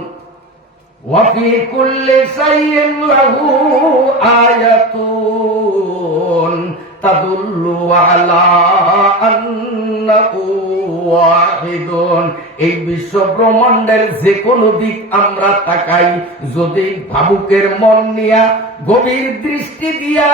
ওয়াফি কুল্লি শাইইন লাহু আয়াতুন তাদুল্লু আলা আন্নাহু ওয়াহিদুন। এই বিশ্ব ব্রহ্মাণ্ডের যে কোনো দিক আমরা তাকাই, যদি ভাবুকের মন নিয়া গভীর দৃষ্টি দিয়া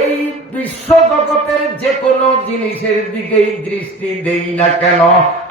এই বিশ্ব জগতের যে কোনো জিনিসের দিকেই দৃষ্টি দেই না কেন,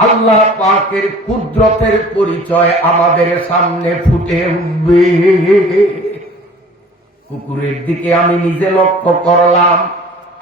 আল্লাহ পাকের কুদরতের পরিচয় আমাদের সামনে ফুটে উঠবে। কুকুরের দিকে আমি নিজে লক্ষ্য করলাম,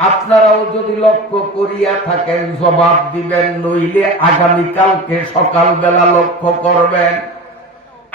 আপনারাও যদি লক্ষ্য করিয়া থাকেন জবাব দিবেন, নইলে আগামীকালকে সকালবেলা লক্ষ্য করবেন।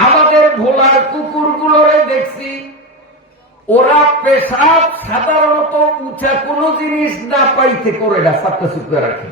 আমাদের ভোলার কুকুরগুলোরে দেখছি, ওরা পেশাব সাধারণত উঁচা কোনো জিনিস না পাইতে করে না, সাতটা সুপে রাখে।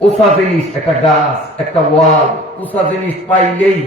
উঁচা জিনিস, একটা গাছ, একটা ওয়াল, উঁচা জিনিস পাইলেই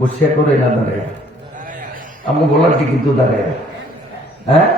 বসে করে না দাঁড়ায়। আমি বলার কি কিন্তু দাঁড়ায়, হ্যাঁ,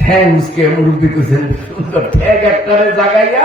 ঠ্যাংসকে মুরব্বী করছেন সুন্দর, ঠ্যাং একটারে জাগাইয়া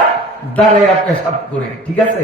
দাঁড়াইয়া পেশাব করে, ঠিক আছে,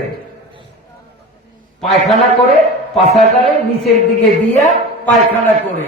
পায়খানা করে পাছাটারে নিচের দিকে দিয়া পায়খানা করে।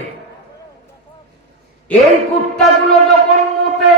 এই কুত্তাগুলো যখন মুতে,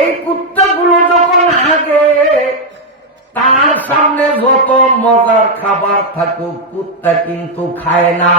এই কুত্তাগুলো যখন হাগে, তার সামনে যত মজার খাবার থাকুক কুত্তা কিন্তু খায় না।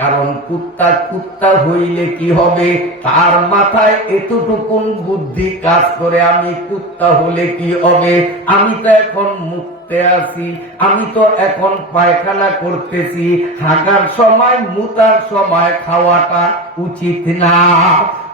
কারণ কুত্তা কুত্তা হইলে কি হবে, তার মাথায় এতটুকুন বুদ্ধি কাজ করে, আমি কুত্তা হলে কি হবে, আমি তো এখন মুক্তে আছি, আমি তো এখন পায়খানা করতেছি, হাগার সময় মুতার সময় খাওয়াটা উচিত না।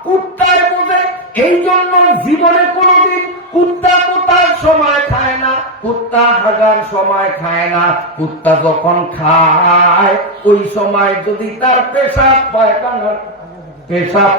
কুত্তার বোঝে, এই জন্য জীবনে কোনোদিন কুত্তা মুতার সময় খায় না, কুত্তা হাগার সময় খায় না। কুত্তা যখন খায় ওই সময় যদি তার পেশাব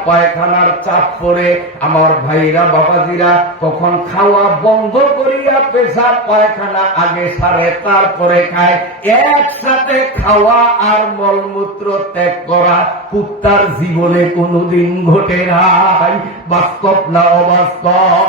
পায়খানার চাপ পড়ে, আমার ভাইরা বাবাজিরা তখন খাওয়া বন্ধ করিয়া পেশাব পায়খানা আগে সারে তারপরে খায়। একসাথে খাওয়া আর মলমূত্র ত্যাগ করা কুত্তার জীবনে কোনোদিন ঘটে নাই। বাস্তব না অবাস্তব?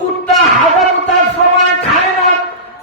কুত্তা হাগামুতার সময় খায় না,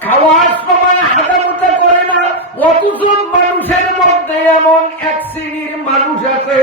খাওয়ার সময় হাগামুতা করে না। অথচ মানুষের মধ্যে এমন এক শ্রেণীর মানুষ আছে,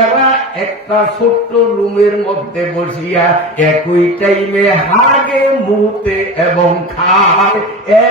এরা একটা ছোট্ট রুমের মধ্যে বসিয়া একই টাইমে হাগে মুতে এবং খায়,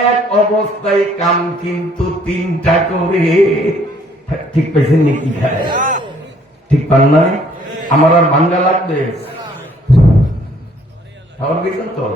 এক অবস্থায় কাম কিন্তু 3টা করে। ঠিক পেয়েছেন নাকি? খায় ঠিক পান নাই? আমার আর ভাঙ্গা লাগবে খাবার গেছেন তো?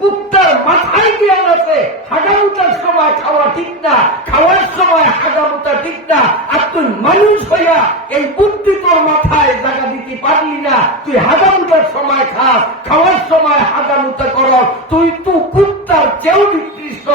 কুত্তার মাথায় জ্ঞান আছে, হাগামুতার সময় খাওয়া ঠিক না, খাওয়ার সময় হাগামুতা ঠিক না। আর তুই মানুষ হইয়া এই বুদ্ধি তোর মাথায় জায়গা দিতে পারলি না, তুই হাগামুতার সময় খাস, খাওয়ার সময় হাগামুতা কর, তুই তো কুত্তার চেয়েও নিকৃষ্ট।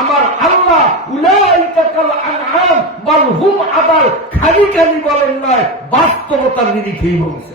আমার আল্লাহ উলাইকা কাল আনআম বাল হুম আদাল খালি খালি বলেন নয়, বাস্তবতার নিরিখেই বলছে।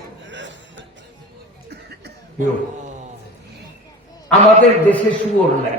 আমাদের দেশে শুয়োর নাই,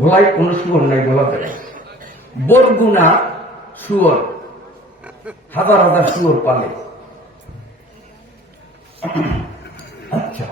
ভোলায় কোন শুয়োর নাই বলা যায়। বরগুনা শুয়োর, হাজার হাজার শুয়োর পালে। আচ্ছা,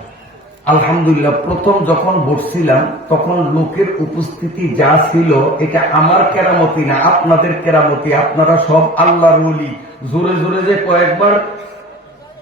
আলহামদুলিল্লাহ প্রথম যখন বসছিলাম তখন লোকের উপস্থিতি যা ছিল, এটা আমার কেরামতি না, আপনাদের কেরামতি। আপনারা সব আল্লাহর ওলি, জোরে জোরে যে কয়েকবার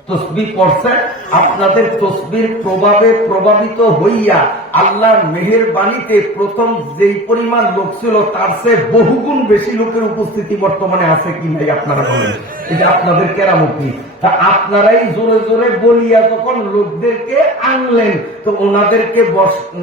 তসবিহ পড়ছেন, আপনাদের তসবির প্রভাবে প্রভাবিত হইয়া আল্লাহর মেহেরবাণীতে প্রথম যেই পরিমাণ লোক ছিল তার চেয়ে বহুগুণ বেশি লোকের উপস্থিতি বর্তমানে আছে কি নাই আপনারা বলেন। এটা আপনাদের কেরামতি। তা আপনারাই জোরে জোরে বলিয়া যখন লোকদেরকে আনলেন, তো ওনাদেরকে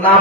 না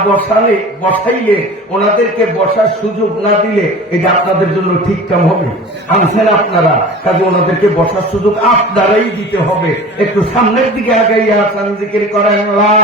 বসাইলে, ওনাদেরকে বসার সুযোগ না দিলে এটা আপনাদের জন্য ঠিক কাম হবে? আনছেন আপনারা, কাজে ওনাদেরকে বসার সুযোগ আপনারাই দিতে হবে। একটু সামনের দিকে আগাইয়া আসান, জিকির করেন লা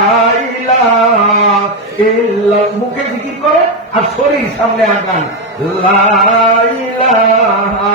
ইলাহা ইল্লাল্লাহ, মুখে জিকির করেন আর শরীর সামনে আগান লা ইলাহা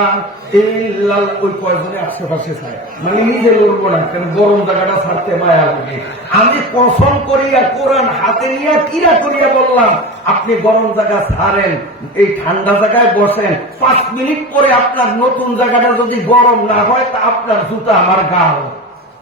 ইল্লাল্লাহ। ওই কয়েকজনে আশেপাশে চায়, মানে নিজে লড়বো না, কারণ গরম জায়গাটা ছাড়তে মায়া লাগে। আমি কসম করিয়া কোরআন হাতে নিয়ে কিরা করিয়া বললাম, আপনি গরম জায়গা ছাড়েন, এই ঠান্ডা জায়গায় বসেন, 5 মিনিট পরে আপনার নতুন জায়গাটা যদি গরম না হয়, তা আপনার জুতা আমার গাল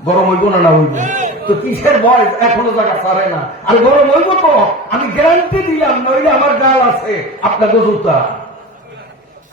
গরম হইব না হইব? তো কিসের ভয়, এখনো জায়গা ছাড়ে না। আর গরম হইব তো আমি গ্যারান্টি দিলাম, নইলে আমার গাল আছে, আপনাকে জুতা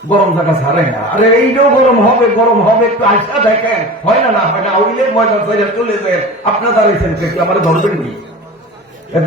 গরম জায়গা ছাড়ে না। আরে এইটাও গরম হবে, গরম হবে, একটু আশা দেখেন, হয় না? না হয় না, ওইলে ময়দা চাইলে চলে যায়। আপনার দাঁড়িয়েছেন কি আমার ধরবেন কি?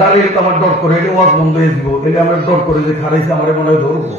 দাঁড়িয়ে তো আমার ডর করে, এটা ওয়াজ বন্ধ হয়ে দিব, এটা আমার ডর করে যে খারাইছে আমার মনে হয় ধরবো।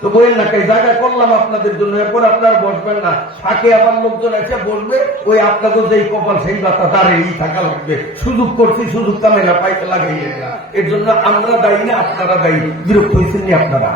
তো বলেন না, এই জায়গা করলাম আপনাদের জন্য, এরপর আপনার বসবেন না, ফাঁকে আবার লোকজন এসে বসবে, ওই আপনাকে যেই কপাল সেই বার্তা দাঁড়িয়েই থাকা লাগবে। সুযোগ করছি, সুযোগ কামে না পাইতে লাগাইয়ে না। এর জন্য আমরা দায়ী না, আপনারা দায়ী। বিরক্ত হয়েছেন নি আপনারা?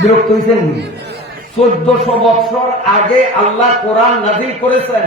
বিরক্ত হয়েছেন নি? 1400 বছর আগে আল্লাহ কোরআন নাযিল করেছেন,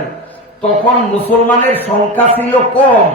তখন মুসলমানের সংখ্যা ছিল কম।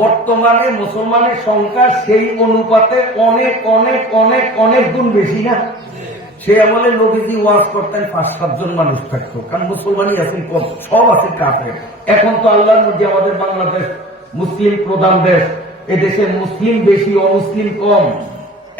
বর্তমানে মুসলমানের সংখ্যা সেই অনুপাতে অনেক অনেক অনেক অনেক গুণ বেশি না? সে আমলে নবীজি ওয়াজ করতেন 5-7 জন মানুষ থাকতো, কারণ মুসলমানই আছেন কম, সব আছে কাফের। এখন তো আল্লাহর মধ্যে আমাদের বাংলাদেশ মুসলিম প্রধান দেশ, এদেশে মুসলিম বেশি, অমুসলিম কম।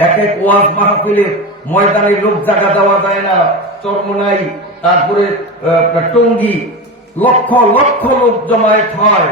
এক এক ওয়াজ মাহফিলে ময়দানে লোক জায়গা দেওয়া যায় না, চরমনাই, তারপরে টঙ্গী, লক্ষ লক্ষ লোক জমায়েত হয়।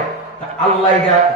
আল্লাহ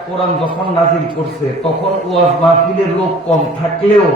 কোরআন যখন নাযিল করছে, তখন ওয়াজ মাহফিলের লোক কম থাকলেও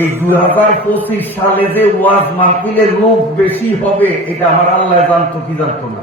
এই 2025 সালে যে ওয়াজ মাহফিলের লোক বেশি হবে, এটা আমার আল্লাহ জানতো কি জানতো না?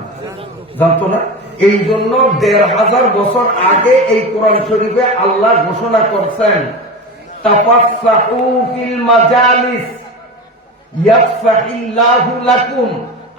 জানতো না। এই জন্য 1500 বছর আগে এই কোরআন শরীফে আল্লাহ ঘোষণা করছেন, তাফাসসাহু ফিল মাজালিস ইয়াফসাহিল্লাহু লাকুম।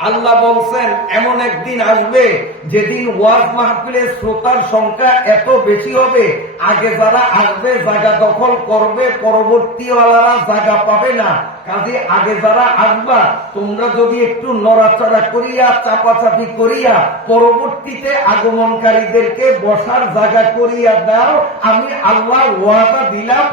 আল্লাহ বলছেন এমন একদিন আসবে যেদিন ওয়াজ মাহফিলের শ্রোতার সংখ্যা এত বেশি হবে, আগে যারা আসবে জায়গা দখল করবে, পরবর্তী ওয়ালারা জায়গা পাবে না। কাজে আগে যারা আসবা, তোমরা যদি একটু নড়াচড়া করিয়া, চাপাচাপি করিয়া পরবর্তীতে আগমনকারীদেরকে বসার জায়গা করিয়া দাও, আমি আল্লাহ ওয়াদা দিলাম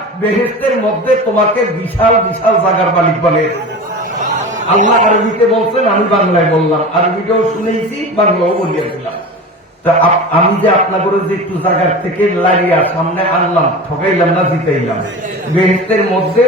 বেহেশতের মধ্যে তোমাকে বিশাল বিশাল জায়গার মালিক বানিয়ে দেব। আল্লাহ আরবিতে বলছেন, আমি বাংলায় বললাম, আরবিটাও শুনেছি, বাংলাও বলিয়া দিলাম। তা আমি যে আপনাদের যে একটু জায়গার থেকে লাড়িয়া সামনে আনলাম, ঠকাইলাম না জিতাইলাম? বেহেশতের মধ্যে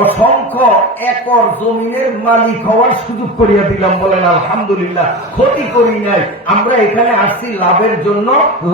অসংখ্য একর জমিনের মালিক হওয়ার সুযোগ করিয়া দিলাম। বলেন আলহামদুলিল্লাহ। ক্ষতি করি নাই, আমরা এখানে আসছি লাভের জন্য।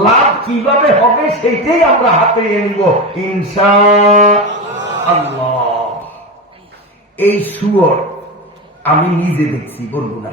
লাভ কিভাবে হবে সেইটাই আমরা হাতে নিব ইনশাআল্লাহ। এই শুয়োর আমি নিজে দেখছি বরগুনা।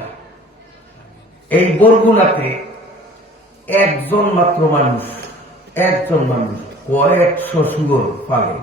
এই বরগুনাতে একজন মাত্র মানুষ, একজন মানুষ কয়েকশো শুয়োর পালে।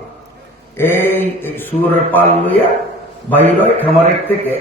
এই শুয়োরের পাল লইয়া বাইর হয় খামারের থেকে,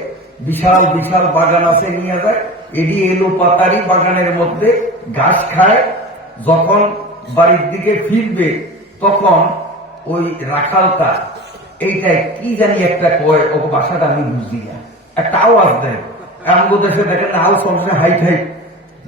বিশাল বিশাল বাগান আছে, নিয়ে যায়। এডি এলো পাতারি বাগানের মধ্যে ঘাস খায়। যখন বাড়ির দিকে ফিরবে, তখন ওই রাখালটা এইটাই কি জানি একটা কয়, ও বাসাটা আমি বুঝি না, একটা আওয়াজ দেয়। আমগো দেশে দেখেন না, হাল সবসময় হাই খাই,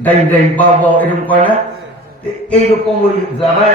ডাইন ডাইন বা এরকম কয় না? এইরকম ওই যারা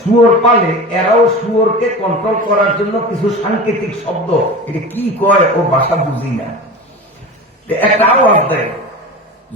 শুয়োর পালে, এরাও শুয়োরকে কন্ট্রোল করার জন্য কিছু সাংকেতিক শব্দ, এটা কি কয় ও ভাষা বুঝি না, একটা আওয়াজ দেয়।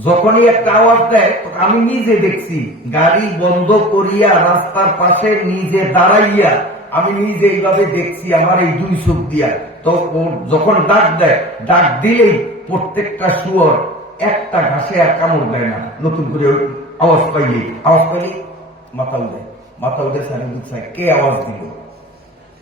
যখনই একটা আওয়াজ দেয় আমি নিজে দেখছি, গাড়ি বন্ধ করিয়া রাস্তার পাশে নিজে দাঁড়াইয়া আমি নিজে এইভাবে দেখছি আমার এই দুই চোখ দিয়া। তো যখন ডাক দেয়, ডাক দিলেই প্রত্যেকটা শুয়োর একটা ঘাসে আর কামড় দেয় না, নতুন করে আওয়াজ পাইলেই মাথা উঠে, মাথা উঠে কে আওয়াজ দিল,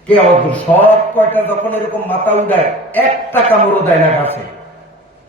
কে আওয়াজ দিল। সব কয়টা যখন এরকম মাথা উঠায় একটা কামড়ও দেয় না ঘাসে,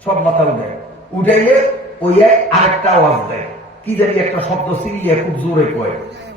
সব মাথা উঠায়, উঠাইলে ওই আরেকটা আওয়াজ দেয়, কি জানি একটা শব্দ চিল্লিয়ে খুব জোরে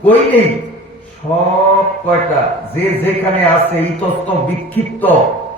কইলেই সব কয়টা যে যেখানে আছে ইতস্ত বিক্ষিপ্ত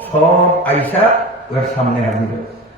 সব আইসা ওর সামনে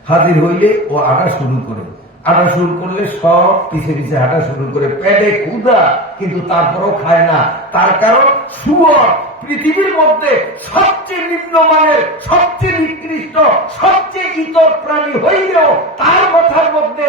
হাজির হইলে ও আটা শুরু করে, আটা শুরু করলে সব পিছে পিছে হাঁটা শুরু করে, পেটে ক্ষুধা কিন্তু তারপরও খায় না। তার কারণ শুয়োর পৃথিবীর মধ্যে সবচেয়ে নিম্নমানের, সবচেয়ে নিকৃষ্ট, সবচেয়ে ইতর প্রাণী হইলেও তার মাথার মধ্যে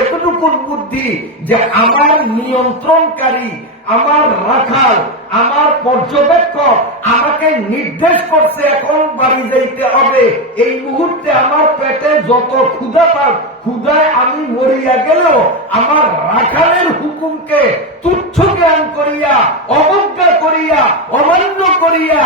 এতটুকুন বুদ্ধি যে আমার নিয়ন্ত্রণকারী, আমার রাখাল, আমার পর্যবেক্ষক আমাকে নির্দেশ করছে এখন বাড়ি যাইতে হবে, এই মুহূর্তে আমার পেটে যত ক্ষুধা পাক, ক্ষুধায় আমি মরিয়া গেলেও আমার রাখালের হুকুমকে তুচ্ছ জ্ঞান করিয়া, অবজ্ঞা করিয়া, অমান্য করিয়া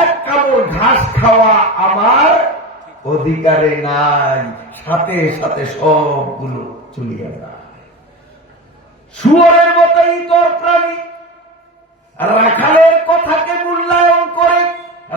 এক কামড় ঘাস খাওয়া আমার অধিকারে নাই। সাথে সাথে সবগুলো চলিয়া যায়। শুয়োরের মতো ইতর প্রাণী রাখালের কথাকে মূল্যায়ন করে,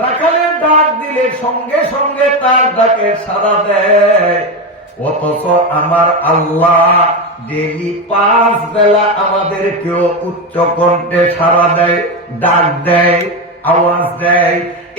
রাখালের ডাক দিলে সঙ্গে সঙ্গে তার ডাকে সাড়া দেয়। অথচ আমার আল্লাহ ডেলি 5 বেলা আমাদেরকেও উচ্চ কণ্ঠে সাড়া দেয়, ডাক দেয়, আওয়াজ দেয়।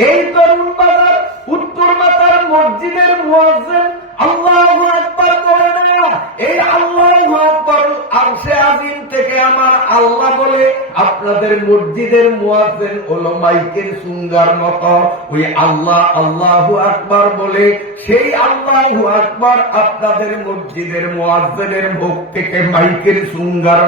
এই তরুণ বাজার উত্তর মাতার মসজিদের মুয়াজ্জিন আল্লাহু আকবার বলে না, এই আল্লাহু আকবার আরশে আজিম থেকে আমার আল্লাহ বলে। আপনাদের মসজিদের মুয়াজ্জিন হলো মাইকের সুঙ্গার মতো, ওই আল্লাহ আল্লাহু আকবার বলে। সেই আল্লাহু আকবার আপনাদের মসজিদের মুয়াজ্জিনের মুখ থেকে মাইকের সুঙ্গার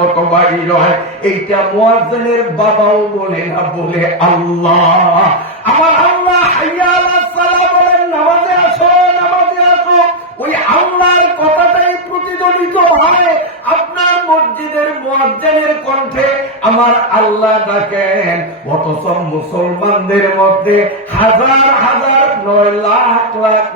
মতো বাইর হয়। এইটা মুয়াজ্জিনের বাবাও বলে না, বলে আল্লাহ। আমার আল্লাহ হাইয়া আলাস সালাহ বলেন, নামাজে আসো, নামাজে আসো। ওই আল্লাহর কথাটাই প্রতিধ্বনিত হয় আপনার মসজিদের মুয়াজ্জিনের কণ্ঠে। আমার আল্লাহ ডাকেন। অথচ মুসলমানদের মধ্যে হাজার হাজার 9 লাখ লাখ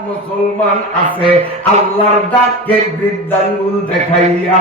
মুসলমান আছে আল্লাহর ডাককে বৃদ্ধাঙ্গুল দেখাইয়া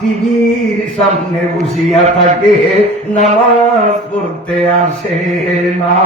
টিভির সামনে বসিয়া থাকে, নামাজ পড়তে আসে না।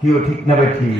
কেউ ঠিক না ঠিক?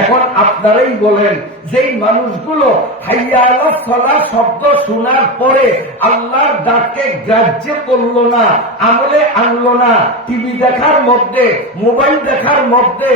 এখন আপনারাই বলেন, যেই মানুষগুলো হাইয়া আলাস সালাহ শব্দ শোনার পরে আল্লাহর ডাককে গ্রাহ্য করলো না, আমলে আনলো না, টিভি দেখার মধ্যে, মোবাইল দেখার মধ্যে,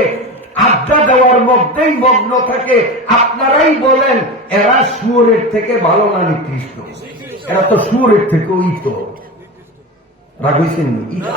আড্ডা দেওয়ার মধ্যেই মগ্ন থাকে, আপনারাই বলেন এরা শুয়োরের থেকে ভালো না নিকৃষ্ট? এরা তো শুয়োরের থেকে ওই তো রাগ হইছেন।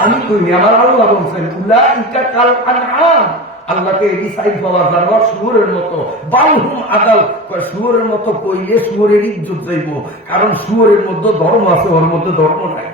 আমি কইনি, আমার আল্লাহ বলছেন উলাইকা কাল আনআম। আল্লাহকে রিসাইড পাওয়া জানোয়ার শুয়োরের মতো, বালহুম আদাল। শুয়োরের মতো কইলে শুয়োরের ইজ্জত যাইব, কারণ শুয়োরের মধ্যে ধর্ম আছে, ওর মধ্যে ধর্ম নাই।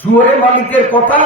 শুয়োরের মালিকের কথা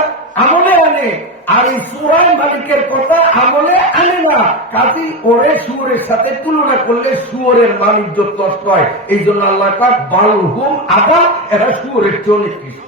আমলে আনে, আর এই চোরাই মালিকের কথা আমলে আনে না। কাজী ওরে শুয়োরের সাথে তুলনা করলে শুয়োরের মান ইজ্জত নষ্ট হয়। এই জন্য আল্লাহ পাক বালহুম আদাল, এরা শুয়োরের চেয়ে নিকৃষ্ট।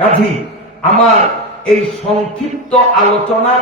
কাজী আমার এই সংক্ষিপ্ত আলোচনা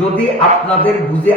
যদি আপনাদের বুঝে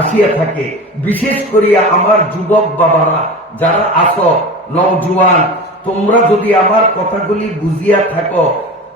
আসিয়া থাকে, বিশেষ করিয়া আমার যুবক বাবারা যারা আছো, নওজোয়ান, তোমরা যদি আমার কথাগুলি বুঝিয়া থাকো,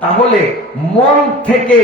তাহলে মন থেকে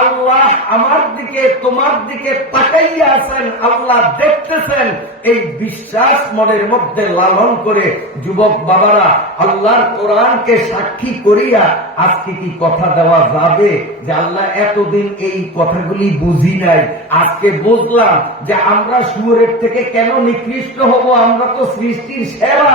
আল্লাহ আমার দিকে, তোমার দিকে তাকাইয়া আছেন, আল্লাহ দেখতেছেন, এই বিশ্বাস মনের মধ্যে লালন করে যুবক বাবারা আল্লাহর কোরআনকে সাক্ষী করিয়া আজকে কি কথা দেওয়া যাবে যে আল্লাহ এতদিন এই কথাগুলি বুঝি নাই, আজকে বুঝলাম যে আমরা শুয়োরের থেকে কেন নিকৃষ্ট হব? আমরা তো সৃষ্টির সেরা,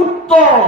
উত্তম,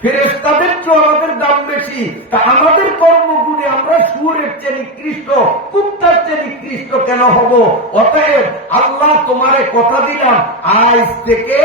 ফেরেশতাদের চেয়ে আমাদের দাম বেশি। তা আমাদের কর্মগুণে আমরা শুয়োরের চেয়ে নিকৃষ্ট, কুত্তার চেয়ে নিকৃষ্ট কেন হব? অতএব আল্লাহ তোমারে কথা দিলাম, আজ থেকে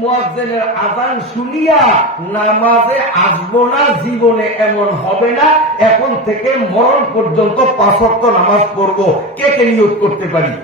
মুয়াজ্জিনের আযান শুনিয়া নামাজে আসবো না, জীবনে এমন হবে না। এখন থেকে মরণ পর্যন্ত 5 ওয়াক্ত নামাজ পড়বো। কে কে নিয়ত করতে পারি?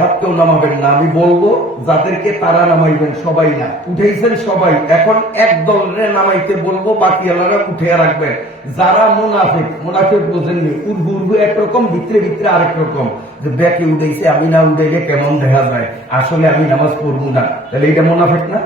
হাতকেও নামাবেন না, আমি বলবো যাদেরকে তারা নামাইবেন, সবাই না। উঠেছেন সবাই, এখন এক দলের নামাইতে বলবো, বাকি আলাদা উঠে রাখবেন। যারা মুনাফিক, মুনাফিক বোঝেননি, উর্বু উর্বু একরকম, ভিতরে ভিতরে আরেক রকম, যে ব্যাকে উঠেছে, আমি না উঠেলে কেমন দেখা যায়, আসলে আমি নামাজ পড়বো না, তাহলে এটা মুনাফিক না?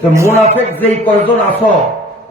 তো মুনাফিক যেই কয়জন আছো,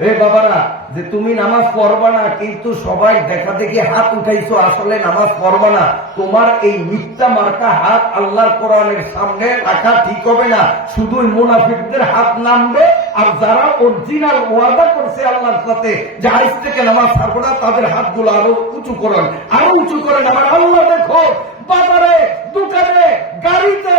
এ বাবারা, যে তুমি নামাজ পড়বা না কিন্তু সবাই দেখা দেখি হাত উঠাইছো, আসলে নামাজ পড়বা না, তোমার এই মিথ্যা মার্কা হাত আল্লাহর কোরআনের সামনে রাখা ঠিক হবে না। শুধু মুনাফিকদের হাত নামবে, আর যারা অরিজিনাল ওয়াদা করছে আল্লাহর সাথে যে আজ থেকে নামাজ ছাড়বো না, তাদের হাতগুলো আরো উঁচু করেন, আরো উঁচু করেন। আমার আল্লাহ দেখো, বাজারে, দোকানে, গাড়িতে,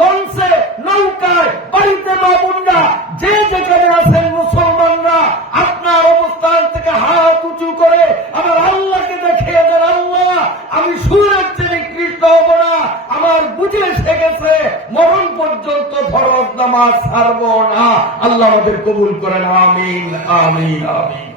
লঞ্চে, নৌকায়, বাড়িতে, বাবুন্ডা, যে যেখানে আছেন মুসলমানরা, আপনার অবস্থান থেকে হাত উঁচু করে আমার আল্লাহকে দেখিয়ে দেন, আল্লাহ আমি সুরের চেয়ে নিকৃষ্ট হব না, আমার বুঝে এসে গেছে, মরণ পর্যন্ত ফরজ নামাজ ছাড়ব না। আল্লাহ আমাদের কবুল করেন, আমিন আমিন আমিন।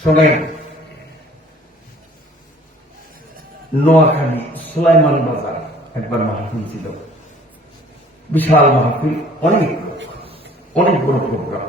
শোনেন, নোয়াখালী সুলাইমান বাজার একবার মাহফিল ছিল, বিশাল মাহফিল, অনেক অনেক বড় প্রোগ্রাম,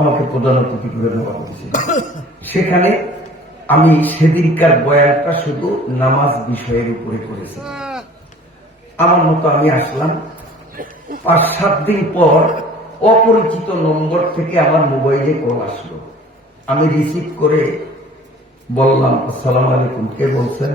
আমাকে প্রধান অতিথি করে দেওয়া হয়েছিল। সেখানে আমি সেদিনকার বয়ানটা শুধু নামাজ বিষয়ের উপরে করেছি। আমার মতো আমি আসলাম, 5-7 দিন পর অপরিচিত নম্বর থেকে আমার মোবাইলে কল আসলো। আমি রিসিভ করে বললাম, আসসালামু আলাইকুম, কে বলছেন?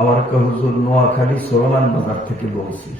আমার হুজুর নোয়াখালী সুলাইমান বাজার থেকে বলছি।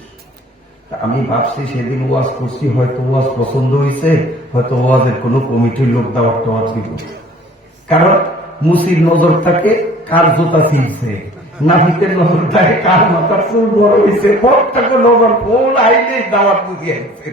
আমি ভাবছি সেদিন ওয়াজ করছি, হয়তো ওয়াজ পছন্দ হয়েছে, হয়তো ওয়াজের কোন কমিটির লোক দাওয়াত টাওয়াত দিব। কারণ মুসির নজর থাকে কার জোতা ছিলছে, নাফিকের নজর থাকে কার মাথার চুল বড় হয়েছে, প্রত্যেকের নজর ফোন আইলে দাওয়াত বুঝিয়ে আসছে।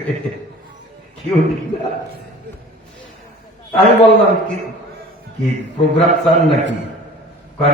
আমি বললাম, কি প্রোগ্রাম চান নাকি?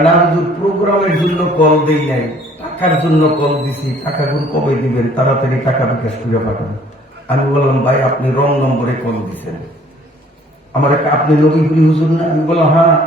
না হুজুর, প্রোগ্রামের জন্য কল দেই নাই, টাকার জন্য কল দিছি, টাকাগুলো কবে দিবেন, তাড়াতাড়ি টাকা বিকাশ করে পাঠান। আমি বললাম, ভাই আপনি রং নম্বরে কল দিচ্ছেন, আমার আপনি নবীগুলি হুজুর না? আমি বললাম হ্যাঁ।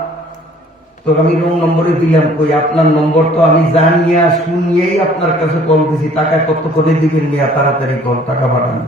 তো আমি রং নম্বরে দিলাম, কই আপনার নম্বর তো আমি জানিয়া শুনিয়েই আপনার কাছে কল দিছি, টাকা কত করে দিবেন মিয়া, তাড়াতাড়ি কল, টাকা পাঠান।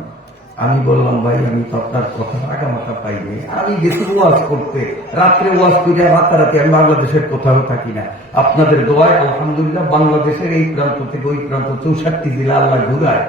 আমি বললাম, ভাই আমি তো আপনার কথা টাকা মাথা পাইনি, আমি গেছি ওয়াজ করতে, রাত্রে ওয়াজ করে রাতারাতি, আমি বাংলাদেশের কোথাও থাকি না, আপনাদের দোয়ায় আলহামদুলিল্লাহ বাংলাদেশের এই প্রান্ত থেকে ওই প্রান্ত 64 জেলা আল্লাহ ঘুরায়।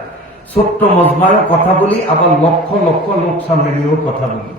ছোট্ট মজমায়ও কথা বলি, আবার লক্ষ লক্ষ লোক সামনে নিয়েও কথা বলি,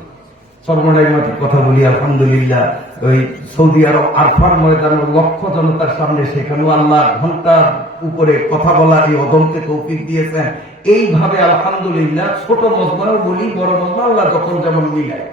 সর্বনাইমাটির কথা বলি আলহামদুলিল্লাহ। ওই সৌদি আরব আরফার ময়দানের লক্ষ জনতার সামনে, সেখানেও আল্লাহ ঘন্টার উপরে কথা বলা এই অদমকে তৌফিক দিয়েছেন। এইভাবে আলহামদুলিল্লাহ ছোট মজমাও বলি, বড় মজমা আল্লাহ যখন যেমন মিলায়।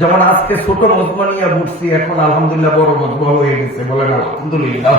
যেমন আজকে ছোট মজমা নিয়ে বুঝছি, এখন আলহামদুলিল্লাহ বড় মজমা হয়ে গেছে, বলেন আলহামদুলিল্লাহ।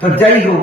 তো যাই হোক,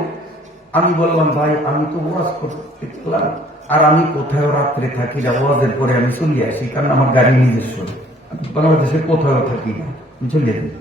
আমি বললাম, ভাই আমি তো ওয়াজ করতে গেলাম, আর আমি কোথাও রাত্রে থাকি না, ওয়াজের পরে আমি চলে আসি, কারণ আমার গাড়ি নিজস্ব, বাংলাদেশে কোথাও থাকি না, চলে যাই।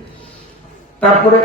তারপরে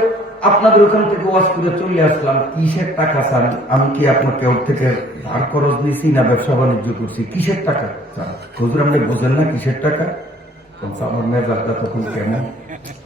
আপনাদের ওখান থেকে ওয়াজ করে চলে আসলাম, কিসের টাকা চান? আমি কি আপনাকে ওর থেকে ধার খরচ নিয়েছি না ব্যবসা বাণিজ্য করছি? কিসের টাকা চান হুজুর? আপনি বোঝেন না কিসের টাকা? আমার মেজাজটা তখন কেমন,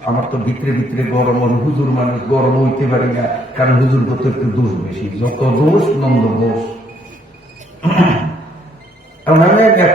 আমার তো ভিতরে ভিতরে গরম, হুজুর মানুষ গরম হইতে পারি না, কারণ হুজুর কত একটু দোষ বেশি, যত দোষ নন্দ দোষ।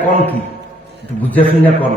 কম কি একটু বুঝে শুনে কম,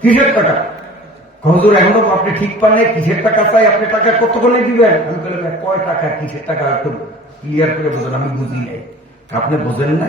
কিসের টাকা? হুজুর এখনো আপনি ঠিক পান নাই, কিসের টাকা চাই, আপনি টাকা কতক্ষণে দিবেন? আমি বললাম, কয় টাকা, কিসের টাকা একটু ক্লিয়ার করে বোঝেন, আমি বুঝি নাই। আপনি বোঝেন না,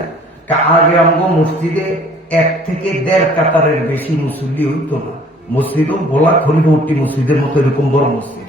আগে আমগো মসজিদে 1 থেকে 1.5 কাতারের বেশি মুসল্লি হইতো না। মসজিদও বলা খলিফা মসজিদের মতো এরকম বড় মসজিদ,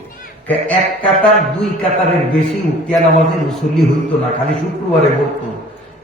1 কাতার 2 কাতারের বেশি উঠিয়া নামাজে মুসল্লি হইতো না, খালি শুক্রবারে পড়তো।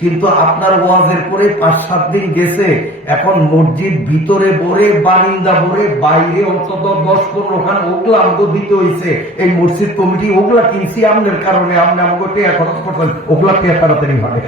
কিন্তু আপনার ওয়াজের পরে 5-7 দিন গেছে, এখন মসজিদ ভিতরে ভরে, বারিন্দা ভরে, বাইরে অন্তত 10-15 খান ওগুলা আমাকে দিতে হয়েছে। এই মসজিদ কমিটি ওগুলা কিনছি আপনার কারণে, আপনি আমাকে টেয়া খরচ করছেন, ওগুলা টেয়া তাড়াতাড়ি ভাবে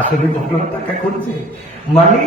আসলে ওগুলা টাকা করছে। মানে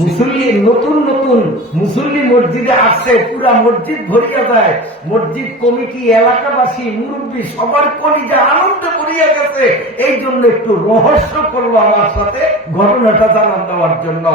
মুসল্লি, নতুন নতুন মুসল্লি মসজিদে আসছে, পুরা মসজিদ ভরিয়া যায়, মসজিদ কমিটি, এলাকাবাসী, মুরব্বী সবার কলিজা আনন্দে ভরিয়া গেছে। এই জন্য একটু রহস্য করলো আমার সাথে, ঘটনাটা জানান দেওয়ার জন্য।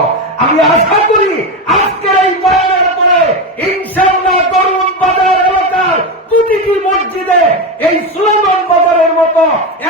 আমি আশা করি আজকের এই বয়ানের পরে ইনশাআল্লাহ তরুণ বাজার এলাকার প্রতিটি মসজিদে এই সুলেমান বাজারের মতো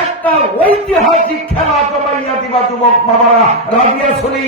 একটা ঐতিহাসিক খেলা জমাইয়া দিবা যুবক বাবারা, রাজি আসুনি?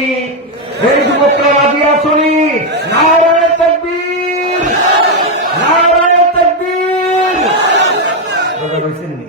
এই যুবকরা রাজি আসুনি? নারায়ে তাকবীর, নারায়ে তাকবীর। কথা বলছেন নি?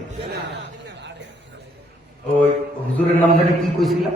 ওই হুজুরের নাম জানি কি কইছিলাম?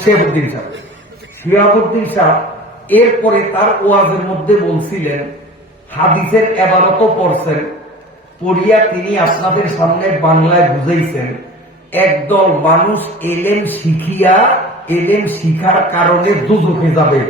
শিহাবুদ্দিন সাহেব। শিহাবুদ্দিন সাহেব এরপরে তার ওয়াজের মধ্যে বলছিলেন, হাদিসের এবারত পড়ছেন, পড়িয়া তিনি আপনাদের সামনে বাংলায় বুঝাইছেন, একদল মানুষ এলেম শিখিয়া, এলেম শিখার কারণে দুজখে যাবে।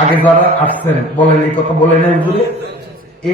আগে যারা আসছেন বলেন, এই কথা বলেন হুজুরে,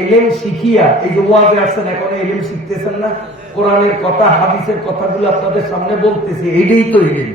এলেম শিখিয়া, এই যে ওয়াজে আসছেন এখন এলেম শিখতেছেন না, কোরআনের কথা হাদিসের কথাগুলো আপনাদের সামনে বলতেছে, এইটাই তো এলেম।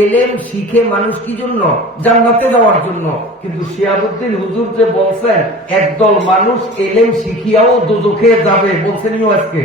এলেম শিখে মানুষ কি জন্য? জান্নাতে যাওয়ার জন্য। কিন্তু শিহাবুদ্দিন হুজুর যে বলছেন একদল মানুষ এলেম শিখিয়াও দোজখে যাবে, বলছেন আজকে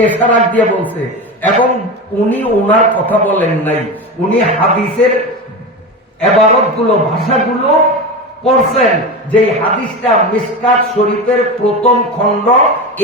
এসারাক দিয়ে বলছে। এবং উনি ওনার কথা বলেন নাই, উনি হাদিসের এবারত গুলো, ভাষাগুলো পড়ছেন। যে হাদিসটা মিশকাত শরীফের প্রথম খণ্ড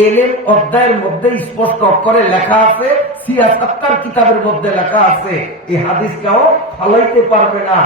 এলেম অধ্যায়ের মধ্যে স্পষ্ট করে লেখা আছে, সিয়াসাত্তার কিতাবের মধ্যে লেখা আছে, এই হাদিসটাও ফালাইতে পারবে না,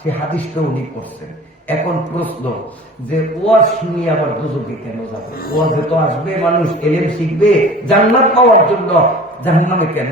সে হাদিসটা উনি করছেন। এখন প্রশ্ন যে ওয়াজ শুনি আবার দুজকে কেন যাবে? ওয়াজে তো আসবে মানুষ, এলেম শিখবে জান্নাত পাওয়ার জন্য, জাহান্নামে কেন?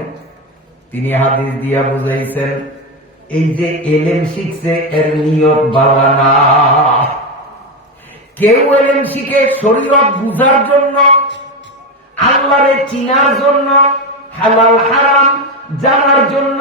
তিনি হাদিস দিয়া বুঝাইছেন, এই যে এলেম শিখছে এর নিয়ত বালা না। কেউ এলেম শিখে শরীয়ত বুঝার জন্য, আল্লাহরে চিনার জন্য, হালাল হারাম জানার জন্য,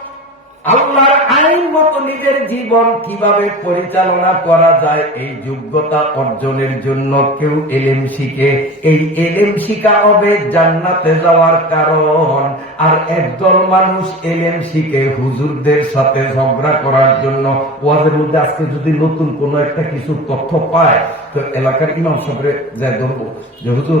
আল্লাহর আইন মতো নিজের জীবন কিভাবে পরিচালনা করা যায় এই যোগ্যতা অর্জনের জন্য কেউ এলেম শিখে। এই এলেম শিখা হবে জান্নাতে যাওয়ার কারণ। আর একদল মানুষ এলেম শিখে হুজুরদের সাথে ঝগড়া করার জন্য। ওয়াজের মধ্যে আজকে যদি নতুন কোন একটা কিছু তথ্য পায় তো এলাকার ইমাম সাহেবরে যা ধরবো যে হুজুর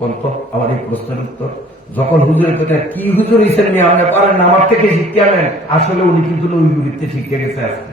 কন্ত আমার এই প্রশ্নের উত্তর। যখন হুজুরের কথা কি হুজুর হিসেবে নিয়ে আপনি পারেন না, আমার থেকে শিখতে আনেন, আসলে উনি কিন্তু ওই গুরিতে শিখতে গেছে আজকে।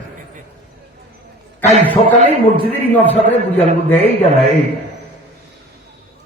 কাল সকালে মসজিদের ইমাম সাহেবের বুঝান বুঝে এইটা না, এইটা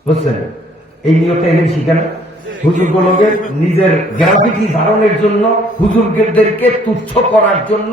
বুঝছেন, এই নিয়মটা এনে শিখে না। হুজুরগুলোকে নিজের গ্রাফিটি ধারণের জন্য, হুজুরদেরকে তুচ্ছ করার জন্য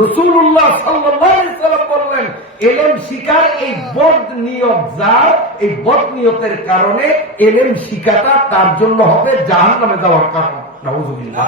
রাসূলুল্লাহ সাল্লাল্লাহু আলাইহি ওয়াসাল্লাম বললেন, এলেম শিকার এই বদ নিয়ত যার, এই বদ নিয়তের কারণে এলেম শিকাটা তার জন্য হবে জাহান্নামে যাওয়ার কারণ। নাউযুবিল্লাহ,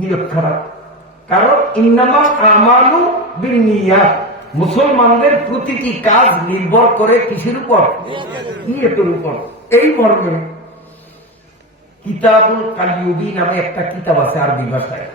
নিয়ত খারাপ। কারণ ইন্নামা আমালু বিন্নিয়াত, মুসলমানদের প্রতিটি কাজ নির্ভর করে কিসের উপর? নিয়তের উপর। এই মর্মে কিতাবুল কালিউবি নামে একটা কিতাব আছে আরবি ভাষায়,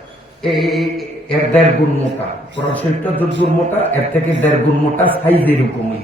এর 1.5 গুণ মোটা, কোরআন শরীফটা 2 গুণ মোটা, এর থেকে 1.5 গুণ মোটা, সাইজ এরকমই।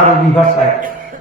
আরবি ভাষায়,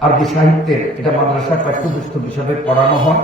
আরবি সাহিত্যের এটা মাদ্রাসার পাঠ্যপুস্তক হিসাবে পড়ানো হয়।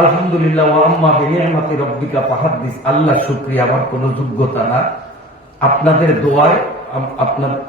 আলহামদুলিল্লাহ, ওয়া আম্মা বিনিআমাতি রাব্বিকা ফাহাদ্দিস। আল্লাহ শুকরিয়া, আমার কোনো যোগ্যতা না, আপনাদের দোয়ায়,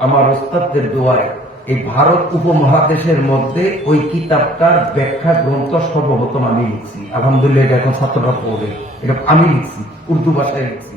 আমার ওস্তাদদের দোয়ায় এই ভারত উপমহাদেশের মধ্যে ওই কিতাবটার ব্যাখ্যা গ্রন্থ সর্বপ্রথম আমি লিখছি। আলহামদুলিল্লাহ, এটা এখন ছাত্ররা পড়ে, এটা আমি লিখছি, উর্দু ভাষায় লিখছি।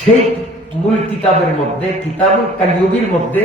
সেই মূল কিতাবের মধ্যে, কিতাবুল কালিউবির মধ্যে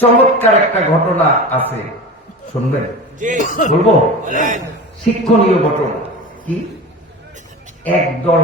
চমৎকার একটা ঘটনা আছে, শুনবেন? বলবো, শিক্ষণীয় ঘটনা। কি? একদল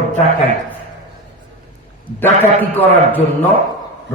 ডাকাতি করার জন্য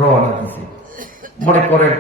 রওনা দিছে। মনে করেন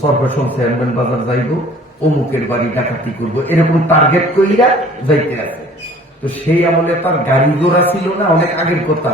সর্বসন চেয়ারম্যান বাজার যাইব, অমুকের বাড়ি ডাকাতি করব, এরকম টার্গেট কইরা যাইতে আছে। তো সেই আমলে তার গাড়ি ঘোড়া ছিল না, অনেক আগের কথা।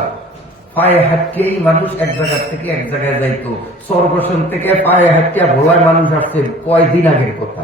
পায়ে হাঁটিয়েই মানুষ এক জায়গা থেকে এক জায়গায় যাইতো। সর্বসন থেকে পায়ে হাঁটিয়া ভোলায় মানুষ আসছে কয়দিন আগের কথা।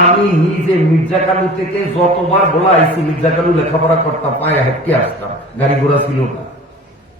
আমি নিজে মির্জা কালু থেকে যতবার ভোলা আইসি, মির্জা কালু লেখাপড়া করতাম, পায়ে হাঁটিয়ে আসতাম, গাড়ি ঘোড়া ছিল না।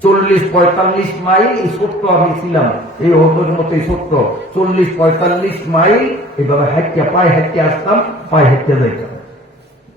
40-45 মাইল এই ছোট্ট আমি ছিলাম, এই হতর মতো এই ছোট্ট 40-45 মাইল এইভাবে হাঁটিয়া, পায়ে হাঁটিয়ে আসতাম, পায়ে হাঁটিয়ে যাইতাম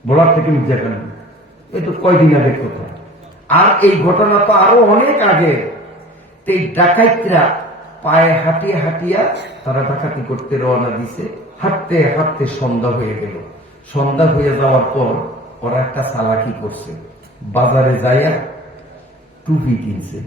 ভোলার থেকে মির্জা কালু। এই তো কয়দিন আগের কথা। আর এই ঘটনা তো আরো অনেক আগে। এই ডাকাইতরা পায়ে হাঁটিয়ে হাঁটিয়া তারা ডাকাতি করতে রওনা দিছে। হাঁটতে হাঁটতে সন্ধ্যা হয়ে গেল। সন্ধ্যা হয়ে যাওয়ার পর ওরা একটা চালাকি করছে, বাজারে যাইয়া টুপি কিনছে,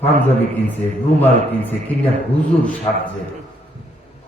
পাঞ্জাবি কিনছে, রুমাল কিনছে, কিনা হুজুর সাজছে।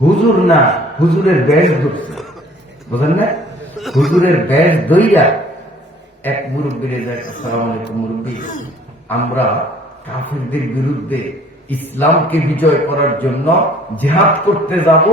হুজুর না, হুজুরের বেশ ধরছে। বুঝেন না? হুজুরের ব্যাস দইয়া এক মুরব্বীরে যায়, আসসালামু আলাইকুম মুরব্বী, আমরা কাফিরদের বিরুদ্ধে ইসলামকে বিজয় করার জন্য জিহাদ করতে যাব,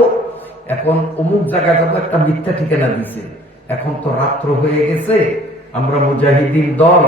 এখন অমুক জায়গায় যাবো, একটা মিথ্যা ঠিকানা দিছে, এখন তো রাত্র হয়ে গেছে, আমরা মুজাহিদিন দল,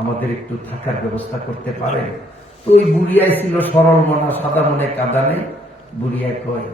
আমাদের একটু থাকার ব্যবস্থা করতে পারেন? তো ওই বুড়িয়ায় ছিল সরল মনা, সাদা মনে কাদা নেই। বুড়িয়ায় কয়,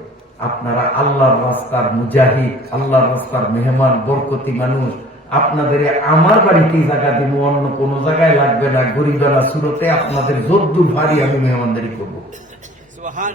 আপনারা আল্লাহর রাস্তার মুজাহিদ, আল্লাহর রাস্তার মেহমান, বরকতি মানুষ, আপনাদের আমার বাড়িতেই জায়গা দিব, অন্য কোন জায়গায় লাগবে না, গরিবানা সুরতে আপনাদের যদ্দুর ভারী আমি মেহমানদারি করবো।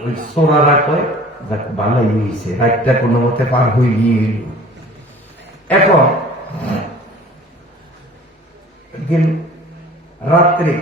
ওই সোরারা কয়, দেখ ভালোই হয়েছে, রাতটা কোনো মতে পার হয়ে গিয়ে এখন রাত্রে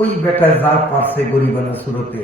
ওই বেটায় যা পারছে গরিবানা সুরতে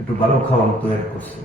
একটু ভালো খাওয়ান তৈরি করছে,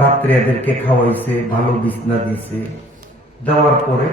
রাত্রে এদেরকে খাওয়াইছে, ভালো বিছনা দিছে, দেওয়ার পরে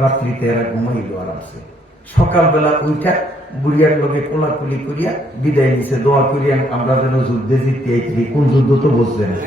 রাত্রিতে এরা ঘুমাইল আরামসে। সকালবেলা ওইটা বুড়িয়ার লোকে কোলাকুলি করিয়া বিদায় নিছে, দোয়া করিয়া আমরা যেন যুদ্ধে জিততে আইছি। কোন যুদ্ধ তো বুঝছে না।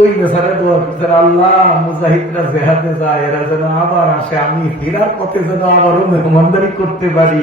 ওই বেচারা দোয়া করছেন, আল্লাহ মুজাহিদরা জেহাদে যায়, এরা যেন আবার আসে, আমি ফেরার পথে যেন আবারও মেহমানদারি করতে পারি।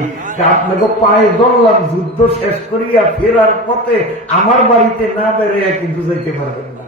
আপনাকে পায়ে ধরলাম, যুদ্ধ শেষ করিয়া ফেরার পথে আমার বাড়িতে না বেড়ে কিন্তু যেতে পারবেন না।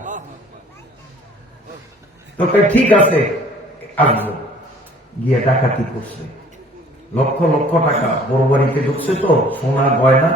তো ঠিক আছে, আসবো। গিয়ে ডাকাতি করছে, লক্ষ লক্ষ টাকা বড় বাড়িতে ঢুকছে, তো সোনা গয়না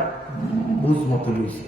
বুঝ মতো লইছে,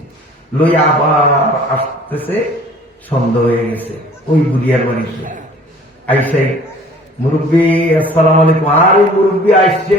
লই আবার আসতেছে, সন্দেহ হয়ে গেছে ওই বুড়িয়ার বাড়িতে। আইসাই মুরব্বী, আসসালামু আলাইকুম। আরে মুরব্বী আসছে,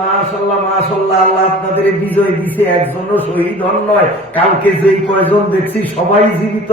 মাশাআল্লাহ মাশাআল্লাহ, আল্লাহ আপনাদের বিজয় দিছে, একজনও শহীদ হন নয়, কালকে যেই কয়জন দেখছি সবাই জীবিত।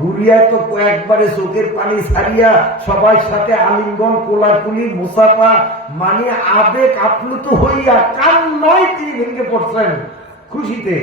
বুড়িয়া তো একবারে চোখের পানি ছাড়িয়া সবার সাথে আলিঙ্গন, কোলাকুলি, মুসাফা, মানে আবেগ আপ্লুত হইয়া কান নয় তিনি ভেঙে পড়ছেন খুশিতে,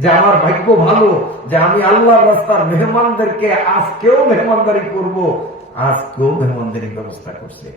যে আমার ভাগ্য ভালো যে আমি আল্লাহর রাস্তার মেহমানদেরকে আজকেও মেহমানদারি করব। আজকেও মেহমানদারির ব্যবস্থা করছে।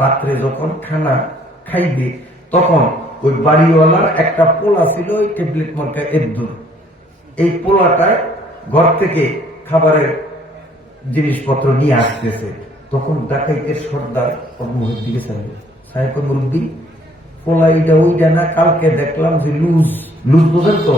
রাত্রে যখন খানা খাইবে তখন ওই বাড়িওয়ালার একটা পোলা ছিল, ওই ট্যাবলেট মার্কা এদ্দুর, এই পোলাটায় ঘর থেকে খাবারের জিনিসপত্র নিয়ে আসতেছে। তখন ডাকাইতের সর্দার মুখের দিকে চাইবে, সাহেব মুরব্বী, পোলা এইটা ওইটা না, কালকে দেখলাম যে লুজ লুজ, বোঝেন তো,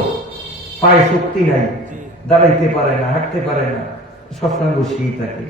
পায়ে শক্তি নাই, দাঁড়াইতে পারে না, হাঁটতে পারে না, সবসময় বসেই থাকে,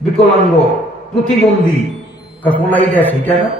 বিকলাঙ্গ, প্রতিবন্ধী। পোলাইটা সেটা না,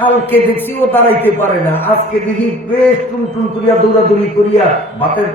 কালকে দেখছি ও দাঁড়াইতে পারে না, আজকে দেখি বেশ টুনটুন করিয়া দৌড়াদৌড়ি করিয়া ভাতের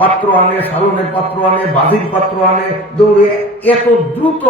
পাত্র আনে, সালনের পাত্র আনে, বাজির পাত্র আনে, দৌড়ে এত দ্রুত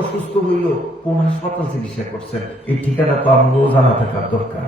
অসুস্থ হইল। কোন হাসপাতাল চিকিৎসা করছেন, এই ঠিকানা তো আমরাও জানা থাকার দরকার।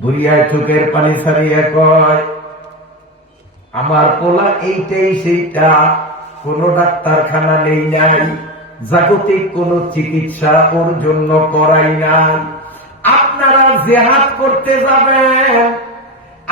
বুড়িয়ায় চোখের পানি ছাড়িয়ে কয়, আমার পোলা এইটাই সেইটা, কোন ডাক্তারখানা নেই নাই, জাগতিক কোন চিকিৎসা ওর জন্য করাই নাই। আপনারা জেহাদ করতে যাবেন,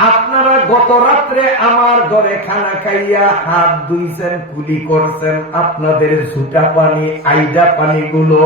আপনারা গত রাত্রে আমার ঘরে খানা খাইয়া হাত ধুইছেন, কুলি করছেন, আপনাদের ঝুটা পানি, আইডা পানিগুলো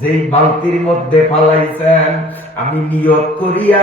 যেই বালতির মধ্যে ফালাইছেন, আমি নিয়ত করিয়া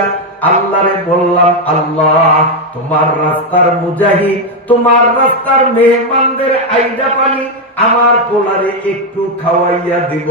আল্লাহরে বললাম, আল্লাহ তোমার রাস্তার মুজাহিদ, তোমার রাস্তার মেহমানদের আইডা পানি আমার পোলারে একটু খাওয়াইয়া দিব,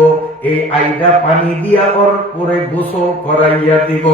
এই আইডা পানি দিয়া ওর করে গোসল করাইয়া দিব।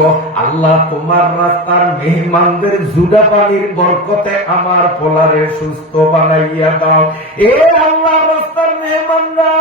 আল্লাহ তোমার রাস্তার মেহমানদের জুডা পানির বরকতে আমার পোলারে সুস্থ বানাইয়া দাও। এ আল্লাহ রাস্তার মেহমানরা,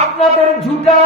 আপনাদের ঝুটা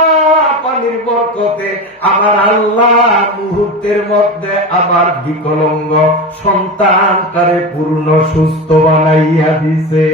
পানির বরকতে আমার আল্লাহ মুহূর্তের মধ্যে আমার বিকলাঙ্গ সন্তানটারে পূর্ণ সুস্থ বানাইয়া দিছে।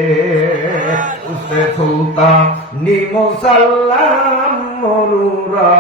উসে সুলতানি মুসাল্লাম মরুরা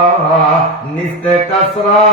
নিস্তে কাসরা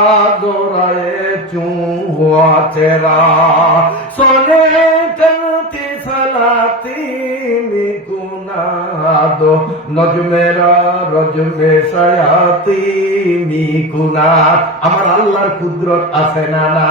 দোরায়ে চুয়া চেরা সোনে চলতি সালাতি মিকুনাদো নজমেরা রজমে শায়াতি মিকুনাদ। আমার আল্লাহর কুদরত আছে না না?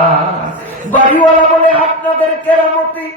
বাড়িওয়ালা বলে, আপনাদের কেরামতি,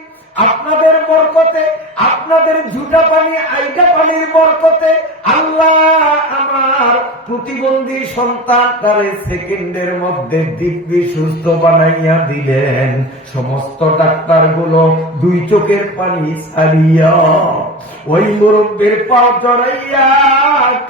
আপনাদের বরকতে, আপনাদের ঝুটা পানি, আইটা পানির বরকতে আল্লাহ আমার প্রতিবন্ধী সন্তান তারে সেকেন্ডের মধ্যে দিব্যি সুস্থ বানাইয়া দিলেন। সমস্ত ডাক্তার গুলো দুই চোখের পানি ছাড়িয়া ওই মুরব্বীর পা জড়াইয়া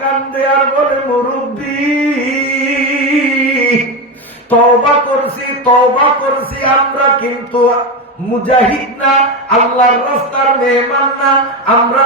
কান্দে আর বলে, মুরব্বী তওবা করছি, আমরা কিন্তু মুজাহিদ না, আল্লাহর রাস্তার মেহমান না, আমরা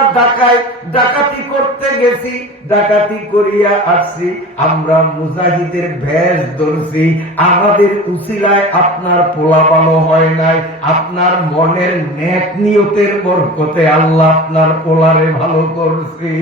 ডাকাতি করতে গেছি, ডাকাতি করিয়া আসছি, আমরা মুজাহিদের ভেষ ধরছি, আমাদের উসিলায় আপনার পোলা ভালো হয় নাই, আপনার মনের নেক নিয়তের বরকতে আল্লাহ আপনার পোলারে ভালো করছি।